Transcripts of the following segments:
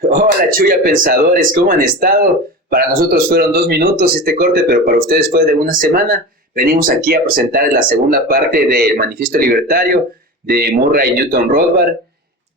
Hola Chuya Pensadores, ¿cómo han estado? Para nosotros fueron 2 minutos este corte, pero para ustedes fue de una semana. Venimos aquí a presentar la segunda parte del Manifiesto Libertario de Murray Newton Rothbard.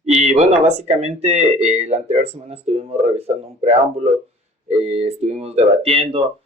Y bueno, básicamente la anterior semana estuvimos revisando un preámbulo, estuvimos debatiendo,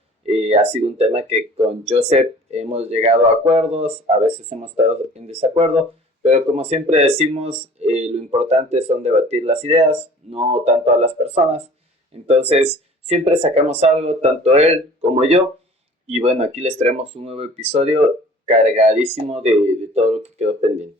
ha sido un tema que con Joseph hemos llegado a acuerdos, a veces hemos estado en desacuerdo, pero como siempre decimos, lo importante son debatir las ideas, no tanto a las personas. Entonces, siempre sacamos algo, tanto él como yo, y bueno, aquí les traemos un nuevo episodio cargadísimo de todo lo que quedó pendiente.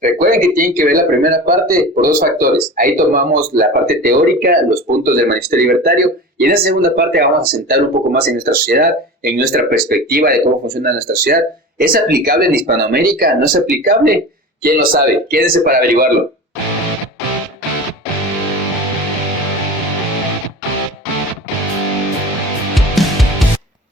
Recuerden que tienen que ver la primera parte por 2 factores. Ahí tomamos la parte teórica, los puntos del Manifiesto Libertario, y en esa segunda parte vamos a sentar un poco más en nuestra sociedad, en nuestra perspectiva de cómo funciona nuestra sociedad. ¿Es aplicable en Hispanoamérica? ¿No es aplicable? ¿Quién lo sabe? Quédense para averiguarlo.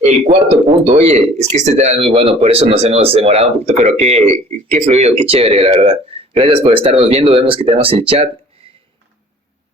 El cuarto punto, oye, es que este tema es muy bueno, por eso nos hemos demorado un poquito, pero qué fluido, qué chévere, la verdad. Gracias por estarnos viendo, vemos que tenemos el chat.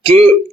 ¿Qué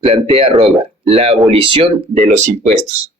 plantea Rothbard? La abolición de los impuestos.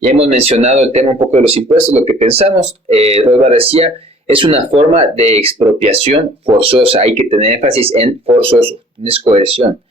Ya hemos mencionado el tema un poco de los impuestos, lo que pensamos, Rothbard decía, es una forma de expropiación forzosa, hay que tener énfasis en forzoso, no es coerción.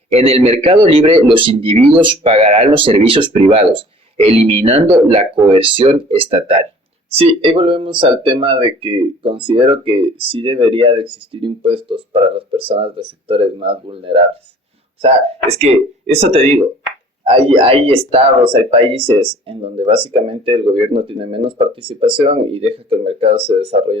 En el mercado libre, los individuos pagarán los servicios privados, eliminando la coerción estatal. Sí, ahí volvemos al tema de que considero que sí debería de existir impuestos para las personas de sectores más vulnerables. O sea, es que, eso te digo, hay estados, hay países en donde básicamente el gobierno tiene menos participación y deja que el mercado se desarrolle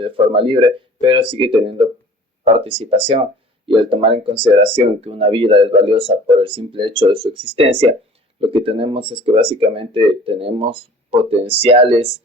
de forma libre, pero sigue teniendo participación. Y al tomar en consideración que una vida es valiosa por el simple hecho de su existencia, lo que tenemos es que básicamente tenemos potenciales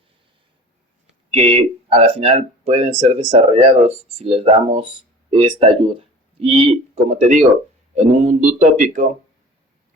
que a la final pueden ser desarrollados si les damos esta ayuda. Y como te digo, en un mundo utópico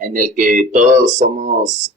en el que todos somos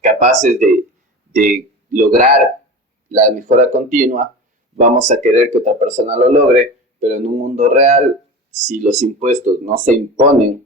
capaces de lograr la mejora continua, vamos a querer que otra persona lo logre, pero en un mundo real, si los impuestos no se imponen,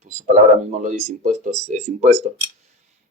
pues su palabra mismo lo dice, impuestos es impuesto.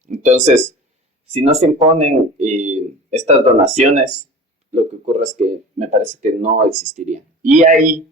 Entonces, si no se imponen estas donaciones, lo que ocurre es que me parece que no existirían. Y ahí,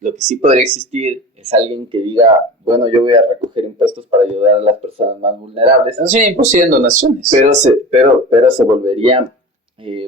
lo que sí podría existir es alguien que diga, bueno, yo voy a recoger impuestos para ayudar a las personas más vulnerables. No se imposición donaciones. Pero se volvería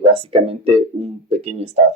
básicamente un pequeño estado.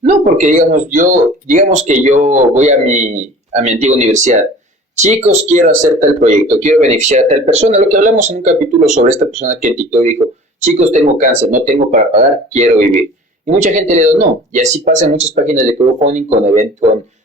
No, porque digamos que yo voy a mi antigua universidad. Chicos, quiero hacer tal proyecto, quiero beneficiar a tal persona. Lo que hablamos en un capítulo sobre esta persona que en TikTok dijo, chicos, tengo cáncer, no tengo para pagar, quiero vivir. Y mucha gente le donó. Y así pasa en muchas páginas de crowdfunding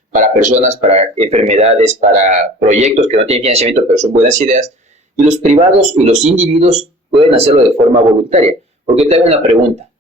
para personas, para enfermedades, para proyectos que no tienen financiamiento, pero son buenas ideas. Y los privados y los individuos pueden hacerlo de forma voluntaria. Porque te hago una pregunta.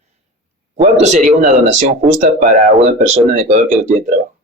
¿Cuánto sería una donación justa para una persona en Ecuador que no tiene trabajo?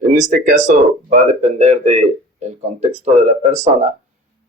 En este caso va a depender del contexto de la persona,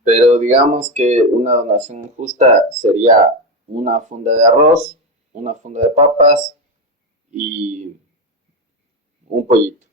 pero digamos que una donación justa sería una funda de arroz, una funda de papas y un pollito.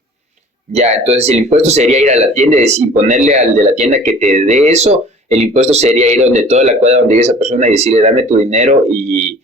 Ya, entonces el impuesto sería ir a la tienda y ponerle al de la tienda que te dé eso. El impuesto sería ir donde toda la cuadra donde llegue esa persona y decirle, dame tu dinero y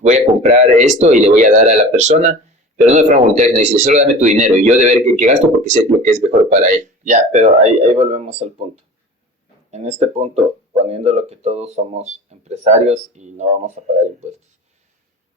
voy a comprar esto y le voy a dar a la persona, pero no de forma voluntaria, no decirle, solo dame tu dinero y yo de ver en qué gasto porque sé lo que es mejor para él. Ya, pero ahí volvemos al punto. En este punto, poniendo lo que todos somos empresarios y no vamos a pagar impuestos,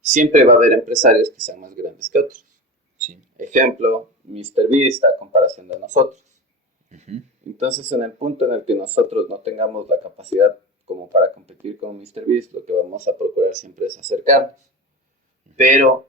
siempre va a haber empresarios que sean más grandes que otros. Sí. Ejemplo, MrBeast a comparación de nosotros. Uh-huh. Entonces, en el punto en el que nosotros no tengamos la capacidad como para competir con MrBeast, lo que vamos a procurar siempre es acercarnos. Pero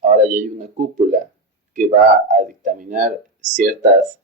ahora ya hay una cúpula que va a dictaminar ciertas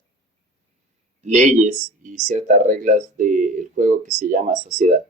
leyes y ciertas reglas del juego que se llama sociedad.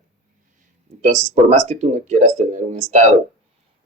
Entonces, por más que tú no quieras tener un estado,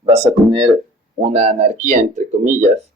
vas a tener una anarquía, entre comillas,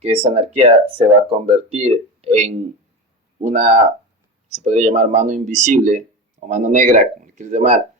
que esa anarquía se va a convertir en una, se podría llamar mano invisible o mano negra, como le quieres llamar,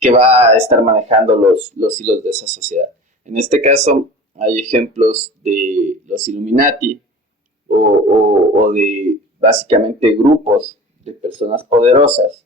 que va a estar manejando los hilos de esa sociedad. En este caso, hay ejemplos de los Illuminati o de básicamente grupos de personas poderosas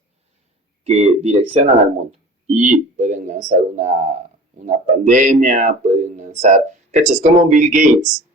que direccionan al mundo y pueden lanzar una pandemia, pueden lanzar, ¿cachas? Como Bill Gates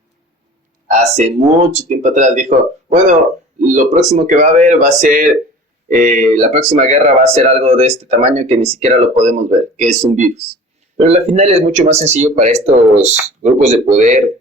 hace mucho tiempo atrás dijo, bueno, lo próximo que va a haber va a ser, la próxima guerra va a ser algo de este tamaño que ni siquiera lo podemos ver, que es un virus. Pero al final es mucho más sencillo para estos grupos de poder,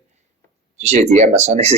yo sí les diría masones,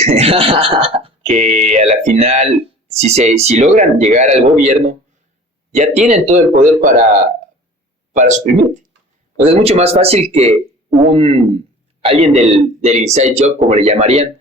que a la final, si logran llegar al gobierno, ya tienen todo el poder para suprimirte. O sea, es mucho más fácil que alguien del inside job, como le llamarían,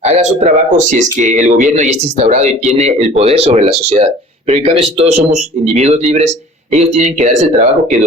haga su trabajo si es que el gobierno ya está instaurado y tiene el poder sobre la sociedad. Pero en cambio, si todos somos individuos libres, ellos tienen que darse el trabajo que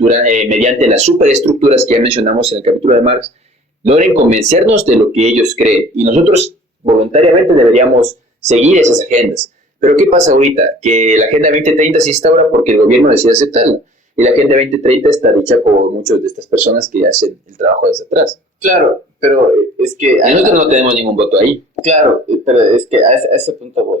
mediante las superestructuras que ya mencionamos en el capítulo de Marx, logren convencernos de lo que ellos creen. Y nosotros voluntariamente deberíamos seguir esas agendas. Pero ¿qué pasa ahorita? Que la Agenda 2030 se instaura porque el gobierno decide aceptarla. Y la Agenda 2030 está dicha por muchas de estas personas que hacen el trabajo desde atrás. Claro, pero es que... Y nosotros no tenemos ningún voto ahí. Claro, pero es que a ese punto voy.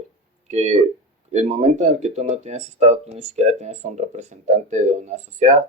Que el momento en el que tú no tienes Estado, tú ni siquiera tienes un representante de una sociedad.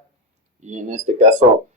Y en este caso,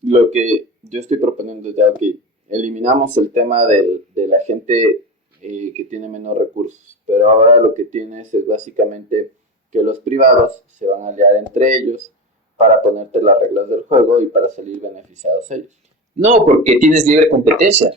lo que yo estoy proponiendo es ya que eliminamos el tema de la gente que tiene menos recursos. Pero ahora lo que tienes es básicamente que los privados se van a aliar entre ellos para ponerte las reglas del juego y para salir beneficiados ellos. No, porque tienes libre competencia.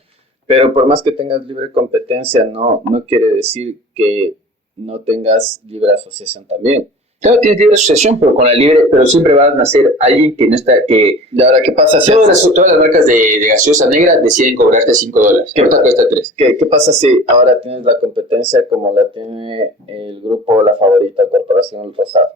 Pero por más que tengas libre competencia, no quiere decir que no tengas libre asociación también. Claro, tienes libre asociación, pero siempre va a nacer alguien que no está, ¿Y ahora qué pasa si todas las marcas de gaseosa negra deciden cobrarte $5. ¿Qué cuesta 3? ¿Qué pasa si ahora tienes la competencia como la tiene el grupo La Favorita, Corporación El Rosado?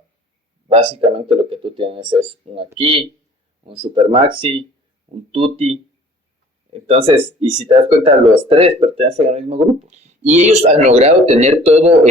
Básicamente lo que tú tienes es un Aquí, un Supermaxi, un Tutti. Entonces, y si te das cuenta, los tres pertenecen al mismo grupo. Y ellos han logrado tener todo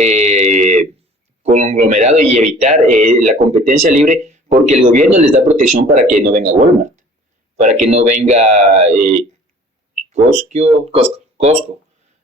conglomerado y evitar la competencia libre porque el gobierno les da protección para que no venga Walmart, para que no venga Costco,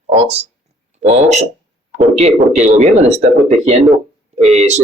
Oxxo. ¿Por qué? Porque el gobierno les está protegiendo,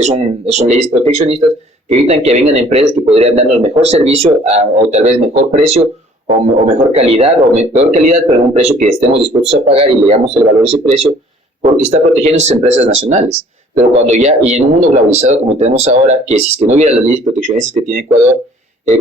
son leyes proteccionistas que evitan que vengan empresas que podrían darnos mejor servicio o tal vez mejor precio o mejor calidad o peor calidad, pero en un precio que estemos dispuestos a pagar y le damos el valor a ese precio porque está protegiendo a esas empresas nacionales. Pero cuando y en un mundo globalizado como tenemos ahora, que si es que no hubiera las leyes proteccionistas que tiene Ecuador,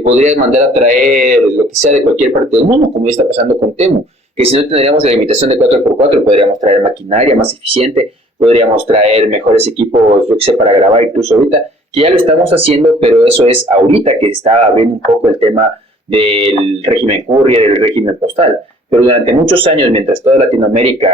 podrías mandar a traer lo que sea de cualquier parte del mundo, como ya está pasando con Temu, que si no tendríamos la limitación de 4x4, podríamos traer maquinaria más eficiente, podríamos traer mejores equipos, yo que sé, para grabar incluso ahorita, que ya lo estamos haciendo, pero eso es ahorita que está abriendo un poco el tema del régimen courier, el régimen postal. Pero durante muchos años, mientras toda Latinoamérica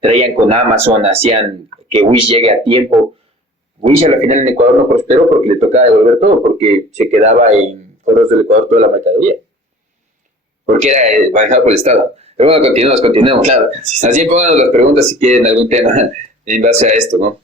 traían con Amazon, hacían que Wish llegue a tiempo. Wish al final en Ecuador no prosperó porque le tocaba devolver todo, porque se quedaba en foros del Ecuador toda la mercadería. Porque era manejado por el Estado. Pero bueno, continuemos. Claro. Así pónganos las preguntas si quieren algún tema en base a esto, ¿no?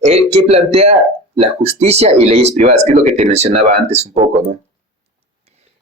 Él que plantea la justicia y leyes privadas, que es lo que te mencionaba antes un poco, ¿no?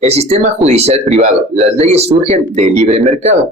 El sistema judicial privado. Las leyes surgen del libre mercado.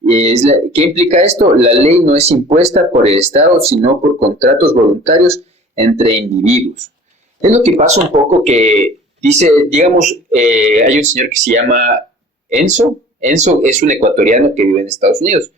¿Qué implica esto? La ley no es impuesta por el Estado, sino por contratos voluntarios entre individuos. Es lo que pasa un poco que dice, digamos, hay un señor que se llama Enzo. Enzo es un ecuatoriano que vive en Estados Unidos.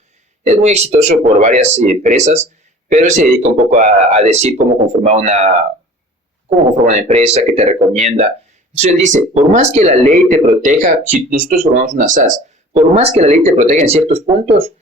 Es muy exitoso por varias empresas, pero se dedica un poco a decir cómo conformar una empresa, que te recomienda. Entonces él dice, por más que la ley te proteja, si nosotros formamos una SAS, por más que la ley te proteja en ciertos puntos,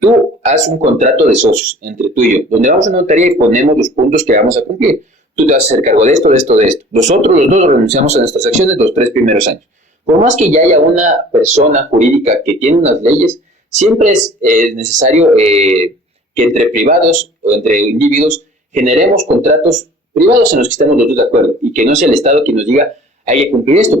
tú haz un contrato de socios entre tú y yo, donde vamos a una notaría y ponemos los puntos que vamos a cumplir. Tú te vas a hacer cargo de esto, de esto, de esto. Nosotros los dos renunciamos a nuestras acciones los 3 primeros años. Por más que ya haya una persona jurídica que tiene unas leyes, siempre es necesario que entre privados o entre individuos generemos contratos privados en los que estemos los dos de acuerdo y que no sea el Estado quien nos diga hay que cumplir esto,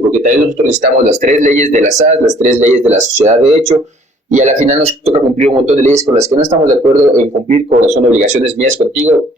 porque tal vez nosotros necesitamos las 3 leyes de la SAS, las 3 leyes de la sociedad de hecho, y a la final nos toca cumplir un montón de leyes con las que no estamos de acuerdo en cumplir, son obligaciones mías contigo,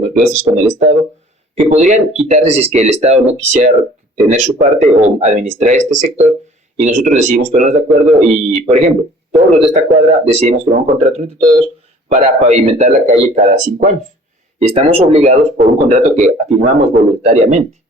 nuestras con el Estado, que podrían quitarse si es que el Estado no quisiera tener su parte o administrar este sector, y nosotros decidimos ponernos de acuerdo, y por ejemplo, todos los de esta cuadra decidimos poner un contrato entre todos para pavimentar la calle cada 5 años. Y estamos obligados por un contrato que firmamos voluntariamente.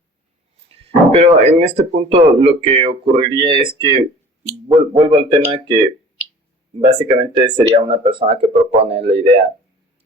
Pero en este punto lo que ocurriría es que, vuelvo al tema que básicamente sería una persona que propone la idea,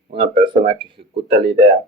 una persona que ejecuta la idea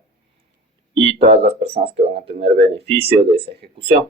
y todas las personas que van a tener beneficio de esa ejecución.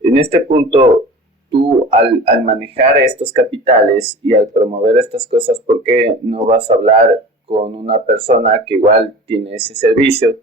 En este punto, tú al manejar estos capitales y al promover estas cosas, ¿por qué no vas a hablar con una persona que igual tiene ese servicio?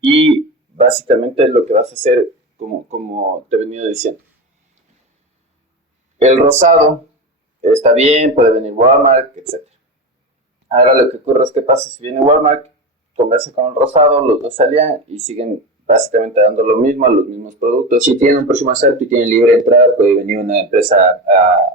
Y básicamente lo que vas a hacer, como te he venido diciendo, el rosado está bien, puede venir Walmart, etc. Ahora lo que ocurre es que pasa si viene Walmart, conversa con el rosado, los dos salían y siguen básicamente dando lo mismo, a los mismos productos. Si tienen un precio más alto y tienen libre entrada, puede venir una empresa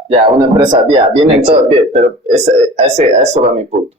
Ya, una empresa, ya, vienen todos, bien, pero a eso va mi punto.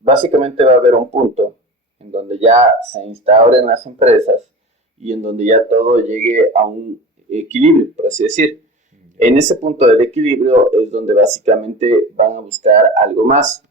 Básicamente va a haber un punto en donde ya se instauren las empresas y en donde ya todo llegue a un equilibrio, por así decir. En ese punto del equilibrio es donde básicamente van a buscar algo más.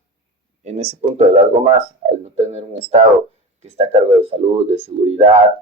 En ese punto del algo más, al no tener un Estado que está a cargo de salud, de seguridad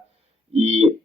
y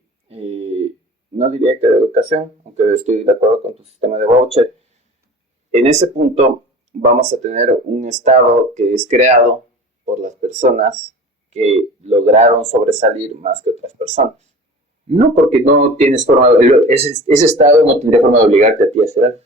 no diría que de educación, aunque estoy de acuerdo con tu sistema de voucher, en ese punto vamos a tener un Estado que es creado por las personas que lograron sobresalir más que otras personas. No, porque no tienes forma, ese Estado no tendría forma de obligarte a ti a hacer algo.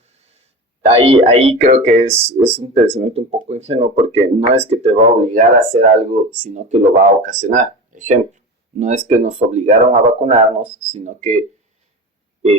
Ahí creo que es un pensamiento un poco ingenuo, porque no es que te va a obligar a hacer algo, sino que lo va a ocasionar. Ejemplo, no es que nos obligaron a vacunarnos, sino que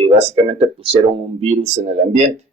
básicamente pusieron un virus en el ambiente.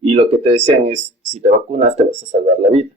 Y lo que te decían es, si te vacunas te vas a salvar la vida.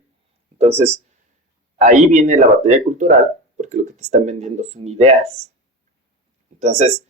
Entonces, ahí viene la batalla cultural, porque lo que te están vendiendo son ideas. Entonces,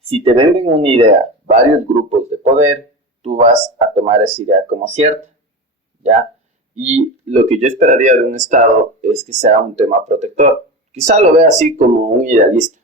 si te venden una idea, varios grupos de poder, tú vas a tomar esa idea como cierta, ¿ya? Y lo que yo esperaría de un Estado es que sea un tema protector. Quizá lo vea así como un idealista,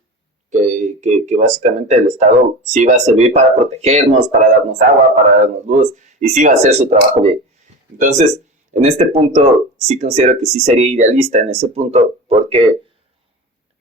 que básicamente el Estado sí va a servir para protegernos, para darnos agua, para darnos luz, y sí va a hacer su trabajo bien. Entonces, en este punto, sí considero que sí sería idealista en ese punto, porque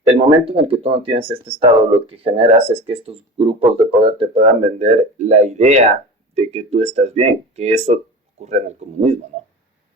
el momento en el que tú no tienes este Estado, lo que generas es que estos grupos de poder te puedan vender la idea de que tú estás bien, que eso ocurre en el comunismo, ¿no?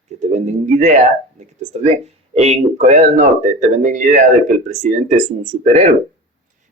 Que te venden una idea de que tú estás bien. En Corea del Norte te venden la idea de que el presidente es un superhéroe.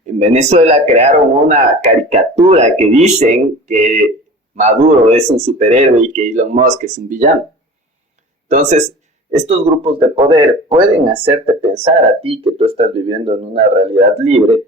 En Venezuela crearon una caricatura que dicen que Maduro es un superhéroe y que Elon Musk es un villano. Entonces, estos grupos de poder pueden hacerte pensar a ti que tú estás viviendo en una realidad libre,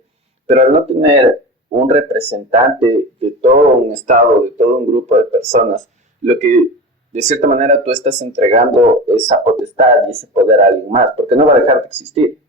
pero al no tener un representante de todo un Estado, de todo un grupo de personas, lo que de cierta manera tú estás entregando esa potestad y ese poder a alguien más, porque no va a dejar de existir.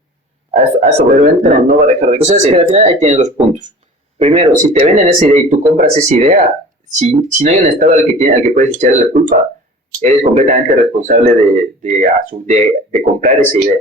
A eso pero entra, no va a dejar de existir. O sea, es que al final ahí tienes 2 puntos. Primero, si te venden esa idea y tú compras esa idea, si no hay un Estado al que puedes echarle la culpa, eres completamente responsable de comprar esa idea.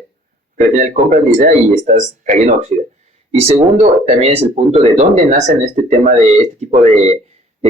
Pero al final compras la idea y estás cayendo a oxidar. Y segundo, también es el punto de dónde nacen este tema de este tipo de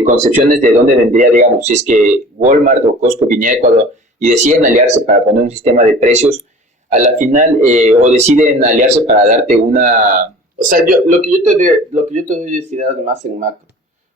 concepciones, de dónde vendría, digamos, si es que Walmart o Costco viniera a Ecuador y deciden aliarse para poner un sistema de precios, a la final, o deciden aliarse para darte una... O sea, lo que yo te doy es ideas más en macro,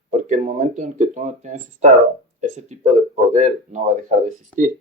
porque el momento en que tú no tienes Estado, ese tipo de poder no va a dejar de existir.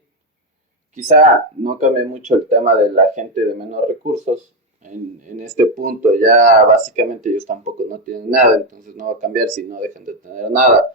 Quizá no cambie mucho el tema de la gente de menos recursos. En este punto ya básicamente ellos tampoco no tienen nada, entonces no va a cambiar si no dejan de tener nada.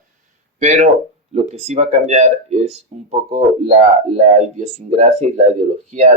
Pero lo que sí va a cambiar es un poco la idiosincrasia y la ideología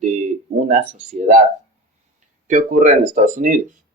de una sociedad. ¿Qué ocurre en Estados Unidos?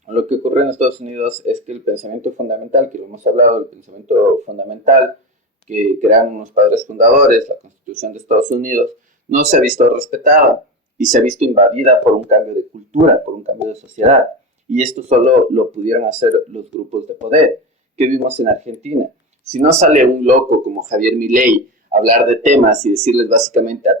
Lo que ocurre en Estados Unidos es que el pensamiento fundamental, que lo hemos hablado, el pensamiento fundamental que crearon los padres fundadores, la Constitución de Estados Unidos, no se ha visto respetada y se ha visto invadida por un cambio de cultura, por un cambio de sociedad. Y esto solo lo pudieron hacer los grupos de poder. ¿Qué vimos en Argentina? Si no sale un loco como Javier Milei a hablar de temas y decirles básicamente a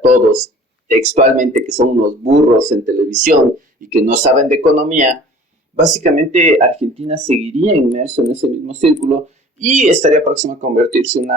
todos textualmente que son unos burros en televisión y que no saben de economía, básicamente Argentina seguiría inmerso en ese mismo círculo y estaría próxima a convertirse en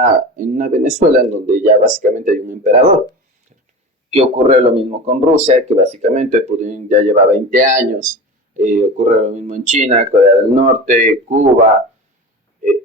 una Venezuela en donde ya básicamente hay un emperador. que ocurre lo mismo con Rusia, que básicamente Putin ya lleva 20 años, ocurre lo mismo en China, Corea del Norte, Cuba.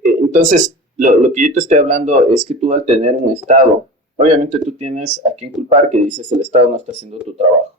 Entonces, lo que yo te estoy hablando es que tú al tener un Estado, obviamente tú tienes a quien culpar, que dices el Estado no está haciendo su trabajo.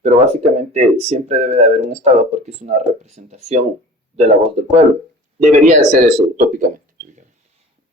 Pero básicamente siempre debe de haber un Estado porque es una representación de la voz del pueblo. Debería de ser eso, utópicamente.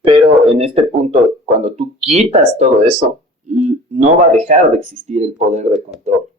Pero en este punto, cuando tú quitas todo eso, no va a dejar de existir el poder de control.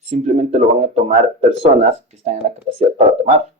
Simplemente lo van a tomar personas que están en la capacidad para tomarlo.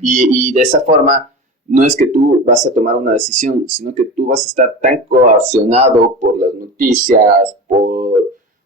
Y de esa forma, no es que tú vas a tomar una decisión, sino que tú vas a estar tan coaccionado por las noticias, por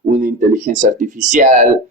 una inteligencia artificial,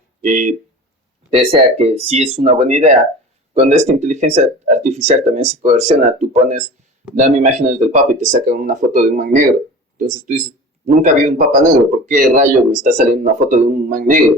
desea que sí es una buena idea. Cuando esta inteligencia artificial también se coerciona, tú pones, dame imágenes del Papa y te sacan una foto de un man negro. Entonces tú dices, nunca vi un Papa negro, ¿por qué rayo me está saliendo una foto de un man negro?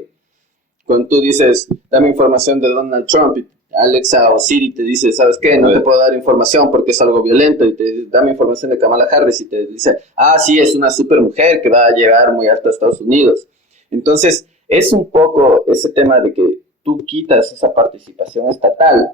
Cuando tú dices, dame información de Donald Trump, y Alexa o Siri te dice, ¿sabes qué? No te puedo dar información porque es algo violento, y te dame información de Kamala Harris y te dice, sí, es una super mujer que va a llegar muy alto a Estados Unidos. Entonces, es un poco ese tema de que tú quitas esa participación estatal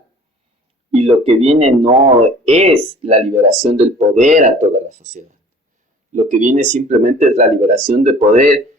y lo que viene no es la liberación del poder a toda la sociedad. Lo que viene simplemente es la liberación de poder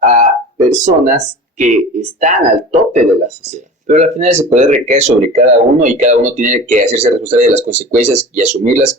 a personas que están al tope de la sociedad. Pero al final ese poder recae sobre cada uno y cada uno tiene que hacerse responsable de las consecuencias y asumirlas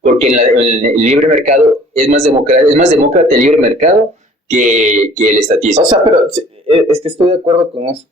porque en el libre mercado es más demócrata el libre mercado que el estatismo. O sea, pero es que estoy de acuerdo con eso.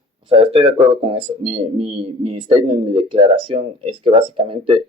Mi statement, mi declaración es que básicamente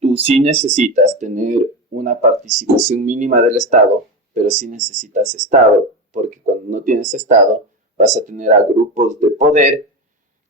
tú sí necesitas tener una participación mínima del Estado, pero sí necesitas Estado, porque cuando no tienes Estado vas a tener a grupos de poder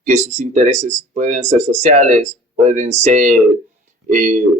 que sus intereses pueden ser sociales, pueden ser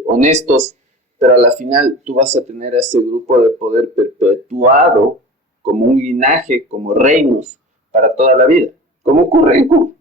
honestos, pero a la final tú vas a tener a ese grupo de poder perpetuado como un linaje, como reinos, para toda la vida, como ocurre en Cuba.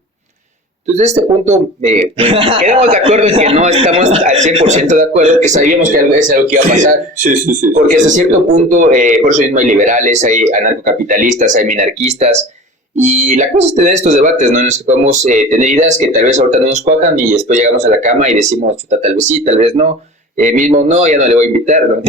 Entonces, a este punto, quedamos de acuerdo en que no estamos al 100% de acuerdo, que sabíamos que es algo que iba a pasar. Sí. Porque hasta cierto punto, por eso mismo hay liberales, hay anarcocapitalistas, hay minarquistas. Y la cosa es tener estos debates, ¿no? En los que podemos tener ideas que tal vez ahorita no nos cuajan y después llegamos a la cama y decimos, chuta, tal vez sí, tal vez no. Mismo no, ya no le voy a invitar, ¿no?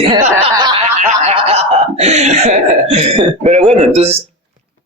Pero bueno, entonces,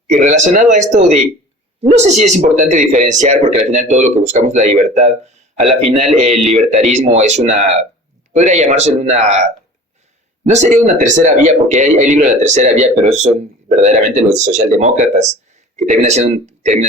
relacionado a esto de... No sé si es importante diferenciar, porque al final todo lo que buscamos es la libertad. A la final el libertarismo es podría llamarse no sería una tercera vía, porque hay libros de la tercera vía, pero esos son verdaderamente los socialdemócratas, que termina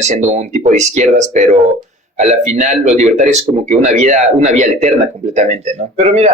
siendo un tipo de izquierdas, pero a la final los libertarios es como que una vía alterna completamente, ¿no? Pero mira,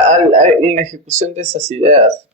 en la ejecución de esas ideas,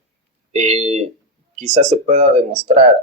quizás se pueda demostrar,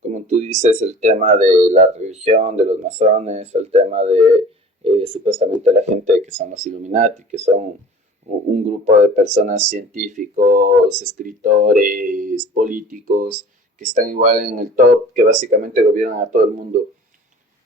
como tú dices, el tema de la religión, de los masones, el tema de supuestamente la gente que son los Illuminati, que son un grupo de personas científicos, escritores, políticos, que están igual en el top, que básicamente gobiernan a todo el mundo.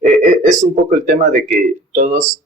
Es un poco el tema de que todos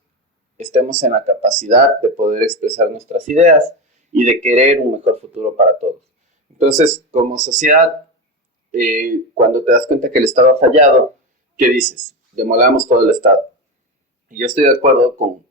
estemos en la capacidad de poder expresar nuestras ideas y de querer un mejor futuro para todos. Entonces, como sociedad, cuando te das cuenta que el Estado ha fallado, ¿qué dices? Demolamos todo el Estado. Y yo estoy de acuerdo con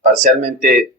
parcialmente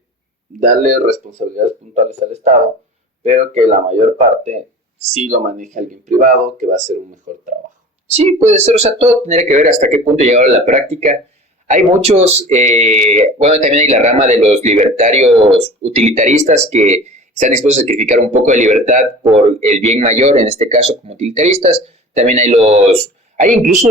darle responsabilidades puntuales al Estado, pero que la mayor parte sí lo maneje alguien privado que va a hacer un mejor trabajo. Sí, puede ser, o sea, todo tendría que ver hasta qué punto llegar a la práctica. Hay muchos, también hay la rama de los libertarios utilitaristas que están dispuestos a sacrificar un poco de libertad por el bien mayor, en este caso como utilitaristas. También hay incluso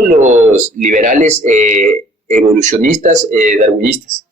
los liberales evolucionistas, darwinistas.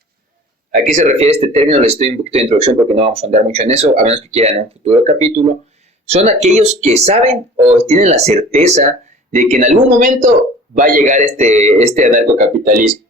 ¿A qué se refiere este término? Les doy un poquito de introducción porque no vamos a andar mucho en eso, a menos que quieran en un futuro capítulo. Son aquellos que saben o tienen la certeza de que en algún momento va a llegar este anarcocapitalismo,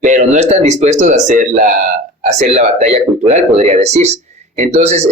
pero no están dispuestos a hacer la batalla cultural, podría decirse. Entonces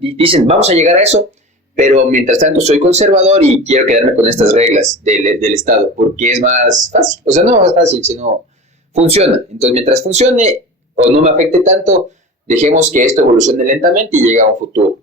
dicen, vamos a llegar a eso, pero mientras tanto soy conservador y quiero quedarme con estas reglas del Estado, porque es más fácil. O sea, no más fácil, sino funciona. Entonces, mientras funcione o no me afecte tanto, dejemos que esto evolucione lentamente y llegue a un futuro.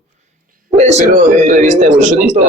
Puede ser un punto de vista evolucionista.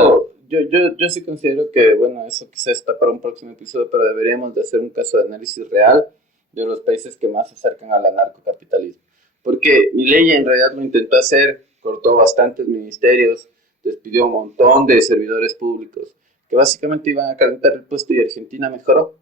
yo sí considero que, bueno, eso quizás está para un próximo episodio, pero deberíamos de hacer un caso de análisis real de los países que más se acercan al anarcocapitalismo. Porque Milei en realidad lo intentó hacer, cortó bastantes ministerios, despidió un montón de servidores públicos, que básicamente iban a calentar el puesto y Argentina mejoró.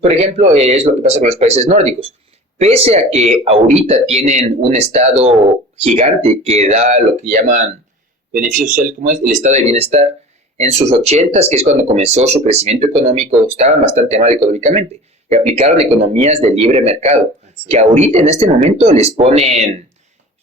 Por ejemplo, es lo que pasa con los países nórdicos. Pese a que ahorita tienen un estado gigante que da lo que llaman beneficio social, como es el estado de bienestar, en sus 80s, que es cuando comenzó su crecimiento económico, estaban bastante mal económicamente, y aplicaron economías de libre mercado, que ahorita en este momento les ponen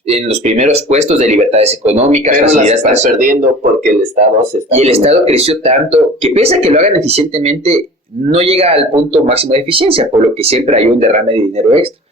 en los primeros puestos de libertades económicas, pero las están perdiendo porque el Estado se está... Y el Estado creció tanto que pese a que lo hagan eficientemente, no llega al punto máximo de eficiencia, por lo que siempre hay un derrame de dinero extra.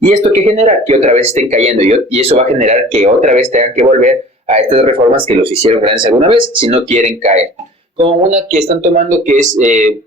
¿Y esto qué genera? Que otra vez estén cayendo, y eso va a generar que otra vez tengan que volver a estas reformas que los hicieron grandes alguna vez, si no quieren caer. Como una que están tomando que es, de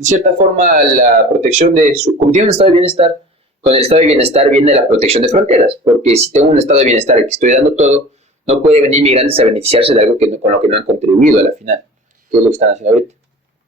cierta forma, la protección de su... Como tiene un estado de bienestar, con el estado de bienestar viene la protección de fronteras, porque si tengo un estado de bienestar al que estoy dando todo, no puede venir migrantes a beneficiarse de algo que con lo que no han contribuido a la final, que es lo que están haciendo ahorita.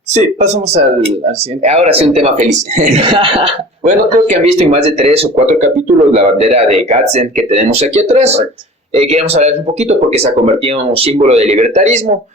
Sí, pasamos al siguiente. Ahora sí, un tema feliz. Bueno, creo que han visto en más de 3 o 4 capítulos la bandera de Gadsden que tenemos aquí atrás. Queremos hablar un poquito porque se ha convertido en un símbolo de libertarismo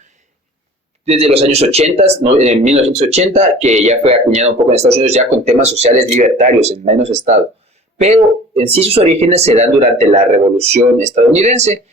desde los años 80, en 1980, que ya fue acuñado un poco en Estados Unidos ya con temas sociales libertarios en menos estado. Pero en sí sus orígenes se dan durante la Revolución estadounidense,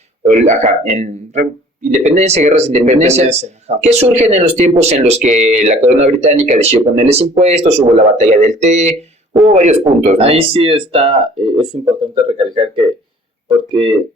independencia, guerras de independencia, que surgen en los tiempos en los que la corona británica decidió ponerles impuestos, hubo la batalla del té, hubo varios puntos, ¿no? Ahí sí está, es importante recalcar que, porque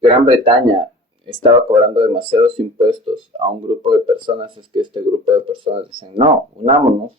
Gran Bretaña estaba cobrando demasiados impuestos a un grupo de personas, es que este grupo de personas dicen, no, unámonos,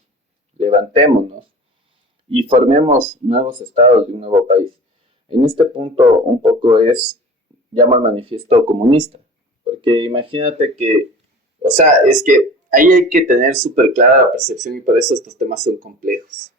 levantémonos y formemos nuevos estados de un nuevo país. En este punto un poco llama al manifiesto comunista, porque imagínate que, o sea, es que ahí hay que tener súper clara la percepción y por eso estos temas son complejos.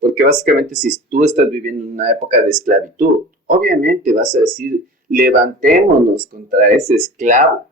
Porque básicamente si tú estás viviendo en una época de esclavitud, obviamente vas a decir, levantémonos contra ese esclavo.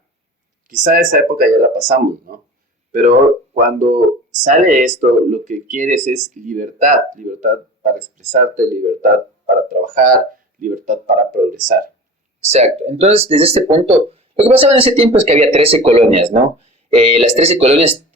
Quizá esa época ya la pasamos, ¿no? Pero cuando sale esto, lo que quieres es libertad. Libertad para expresarte, libertad para trabajar, libertad para progresar. Exacto. Entonces, desde este punto, lo que pasaba en ese tiempo es que había 13 colonias, ¿no? Las 13 colonias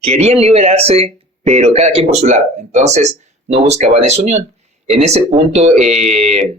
querían liberarse, pero cada quien por su lado. Entonces, no buscaban esa unión. En ese punto,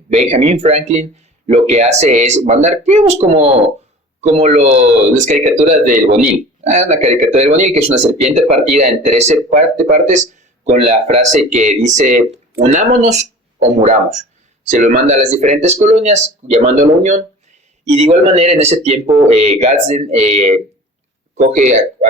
Benjamin Franklin lo que hace es mandar, digamos, como las caricaturas del Bonil. La caricatura del Bonil, que es una serpiente partida en 13 partes, con la frase que dice, unámonos o muramos. Se lo manda a las diferentes colonias, llamando a la unión, y de igual manera, en ese tiempo, Gadsden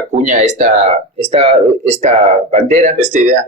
acuña esta bandera,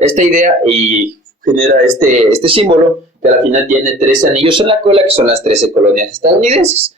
esta idea, y genera este símbolo, que al final tiene 13 anillos en la cola, que son las 13 colonias estadounidenses.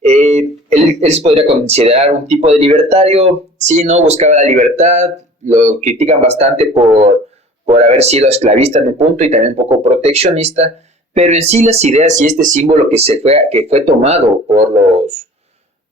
Él se podría considerar un tipo de libertario, sí, no buscaba la libertad, lo critican bastante por haber sido esclavista en un punto y también un poco proteccionista, pero en sí las ideas y este símbolo que fue tomado por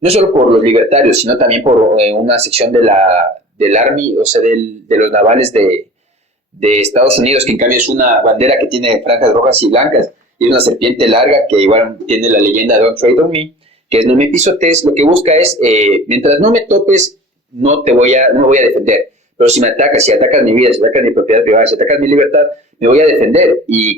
no solo por los libertarios, sino también por una sección del Army, o sea, de los navales de Estados Unidos, que en cambio es una bandera que tiene franjas rojas y blancas, y es una serpiente larga que igual tiene la leyenda Don't Tread on Me, que es no me pisotees. Lo que busca es, mientras no me topes, no me voy a defender. Pero si me atacas, si atacas mi vida, si atacas mi propiedad privada, si atacas mi libertad, me voy a defender. Y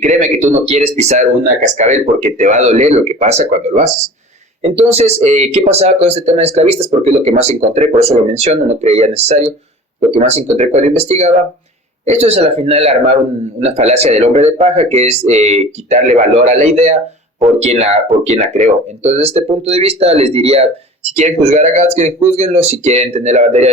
créeme que tú no quieres pisar una cascabel porque te va a doler lo que pasa cuando lo haces. Entonces, ¿qué pasaba con este tema de esclavistas? Porque es lo que más encontré, por eso lo menciono, no creía necesario. Lo que más encontré cuando investigaba. Esto es a la final armar una falacia del hombre de paja, que es quitarle valor a la idea por quien la creó. Entonces, desde este punto de vista, les diría, si quieren juzgar a Gadsden, júzguenlo. Si quieren tener la bandera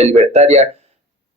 libertaria,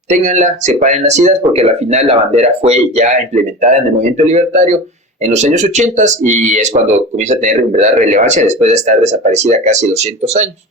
ténganla, separen las ideas, porque al final la bandera fue ya implementada en el movimiento libertario en los años 80 y es cuando comienza a tener en verdad relevancia después de estar desaparecida casi 200 años.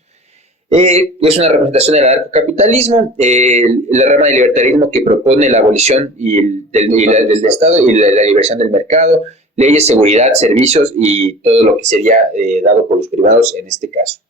Es una representación del anarcocapitalismo, la rama del libertarismo que propone la abolición del Estado y la liberación del mercado, leyes, seguridad, servicios y todo lo que sería dado por los privados en este caso.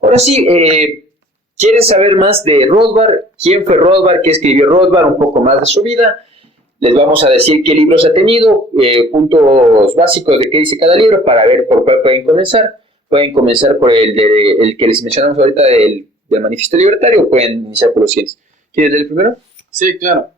Ahora sí, ¿Quieren saber más de Rothbard? ¿Quién fue Rothbard? ¿Qué escribió Rothbard? Un poco más de su vida. Les vamos a decir qué libros ha tenido, puntos básicos de qué dice cada libro para ver por cuál pueden comenzar. Pueden comenzar por el que les mencionamos ahorita del Manifiesto Libertario o pueden iniciar por los siguientes. ¿Quieres leer el primero? Sí, claro.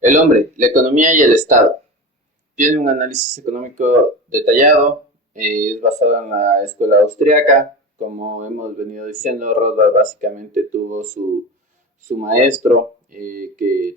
El hombre, la economía y el Estado. Tiene un análisis económico detallado, es basado en la escuela austriaca. Como hemos venido diciendo, Rothbard básicamente tuvo su maestro que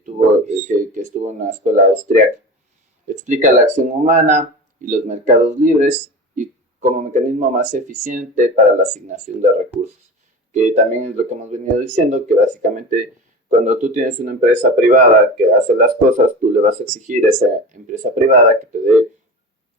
estuvo en la escuela austriaca. Explica la acción humana y los mercados libres y como mecanismo más eficiente para la asignación de recursos, que también es lo que hemos venido diciendo, que básicamente cuando tú tienes una empresa privada que hace las cosas, tú le vas a exigir a esa empresa privada que te dé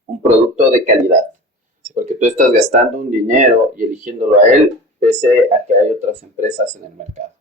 un producto de calidad, porque tú estás gastando un dinero y eligiéndolo a él, pese a que hay otras empresas en el mercado.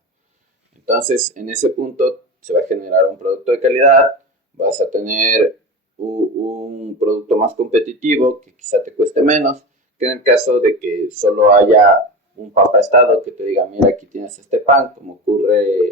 Entonces, en ese punto se va a generar un producto de calidad, vas a tener un producto más competitivo que quizá te cueste menos, que en el caso de que solo haya un pan prestado que te diga, mira, aquí tienes este pan, como ocurre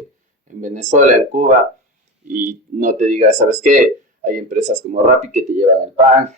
en Venezuela, en Cuba, y no te diga, ¿sabes qué? Hay empresas como Rappi que te llevan el pan,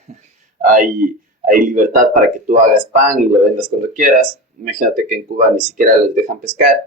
hay libertad para que tú hagas pan y lo vendas cuando quieras. Imagínate que en Cuba ni siquiera les dejan pescar.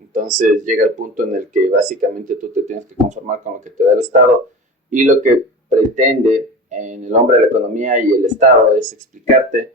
Entonces llega el punto en el que básicamente tú te tienes que conformar con lo que te da el Estado, y lo que pretende en El hombre de la economía y el Estado es explicarte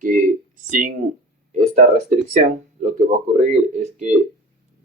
que sin esta restricción lo que va a ocurrir es que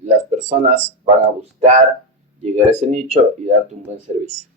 las personas van a buscar llegar a ese nicho y darte un buen servicio.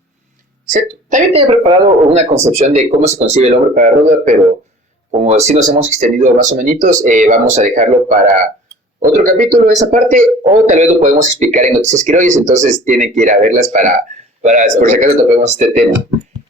Exacto. También tenía preparado una concepción de cómo se concibe el hombre para Rothbard, pero como sí nos hemos extendido más o menos, vamos a dejarlo para otro capítulo de esa parte, o tal vez lo podemos explicar en Noticias Quiroyes, entonces tienen que ir a verlas para por si acaso topemos este tema.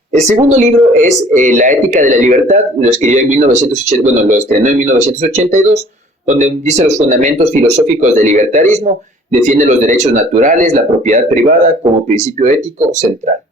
El segundo libro es La ética de la libertad, lo escribió en 1980, bueno, lo estrenó en 1982, donde dice los fundamentos filosóficos del libertarismo, defiende los derechos naturales, la propiedad privada como principio ético central.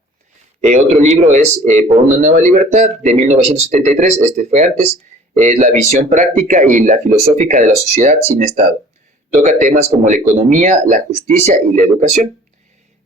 Otro libro es Por una nueva libertad, de 1973, este fue antes, es la visión práctica y la filosófica de la sociedad sin Estado. Toca temas como la economía, la justicia y la educación.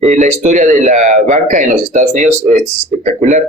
La historia de la banca en los Estados Unidos es espectacular,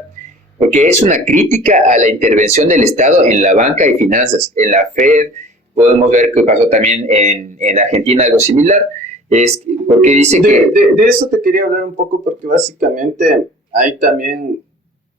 porque es una crítica a la intervención del Estado en la banca y finanzas. En la Fed podemos ver que pasó también en Argentina algo similar, es porque dice que... De eso te quería hablar un poco, porque básicamente hay también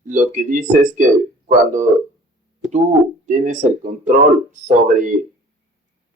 lo que dice es que cuando tú tienes el control sobre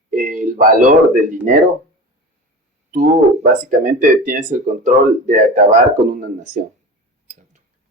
el valor del dinero, tú básicamente tienes el control de acabar con una nación.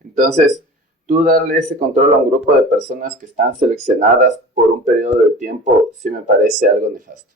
Entonces, tú darle ese control a un grupo de personas que están seleccionadas por un periodo de tiempo, sí me parece algo nefasto.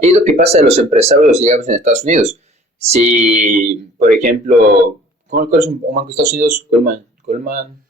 Es lo que pasa de los empresarios, digamos, en Estados Unidos. Si, por ejemplo, ¿cuál es un banco de Estados Unidos? Goldman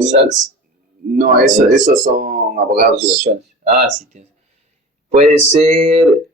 Sachs. No, esos son abogados. Ah, sí. Puede ser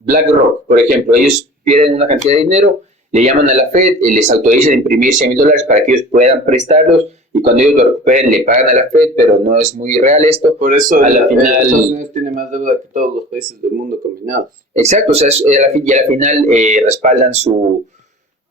BlackRock, por ejemplo. Ellos pierden una cantidad de dinero, le llaman a la Fed, les autorizan imprimir $100,000 para que ellos puedan prestarlos, y cuando ellos lo recuperen le pagan a la Fed, pero no es muy real esto. Por eso a la final, Estados Unidos tiene más deuda que todos los países del mundo combinados. Exacto, o sea, y a la final respaldan su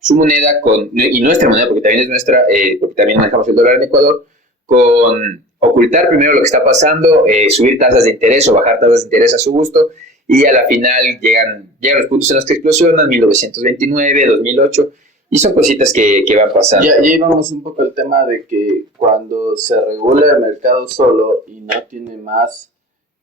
moneda y nuestra moneda, porque también es nuestra, porque también manejamos el dólar en Ecuador, con ocultar primero lo que está pasando, subir tasas de interés o bajar tasas de interés a su gusto, y a la final llegan los puntos en los que explosionan, 1929, 2008, y son cositas que van pasando. Ya íbamos un poco al tema de que cuando se regula el mercado solo y no tiene más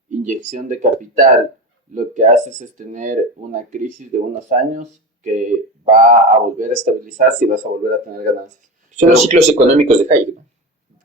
inyección de capital, lo que haces es tener una crisis de unos años que va a volver a estabilizarse y vas a volver a tener ganancias. Son los ciclos económicos de Hayek, ¿no?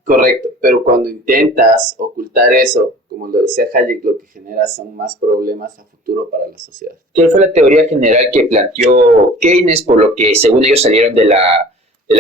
Correcto, pero cuando intentas ocultar eso, como lo decía Hayek, lo que genera son más problemas a futuro para la sociedad. ¿Cuál fue la teoría general que planteó Keynes, por lo que según ellos salieron de la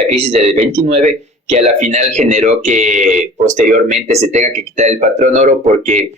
crisis del 29, que a la final generó que posteriormente se tenga que quitar el patrón oro porque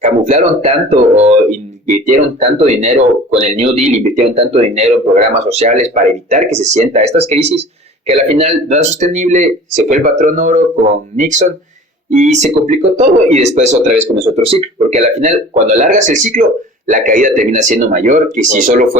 camuflaron tanto o invirtieron tanto dinero con el New Deal, invirtieron tanto dinero en programas sociales para evitar que se sienta estas crisis, que a la final no era sostenible, se fue el patrón oro con Nixon y se complicó todo, y después otra vez comenzó otro ciclo, porque a la final cuando alargas el ciclo la caída termina siendo mayor que si solo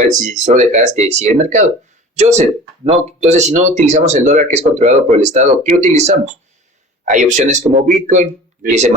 dejaras que siga el mercado. Joseph, no, entonces si no utilizamos el dólar que es controlado por el Estado, ¿qué utilizamos? Hay opciones como Bitcoin, que se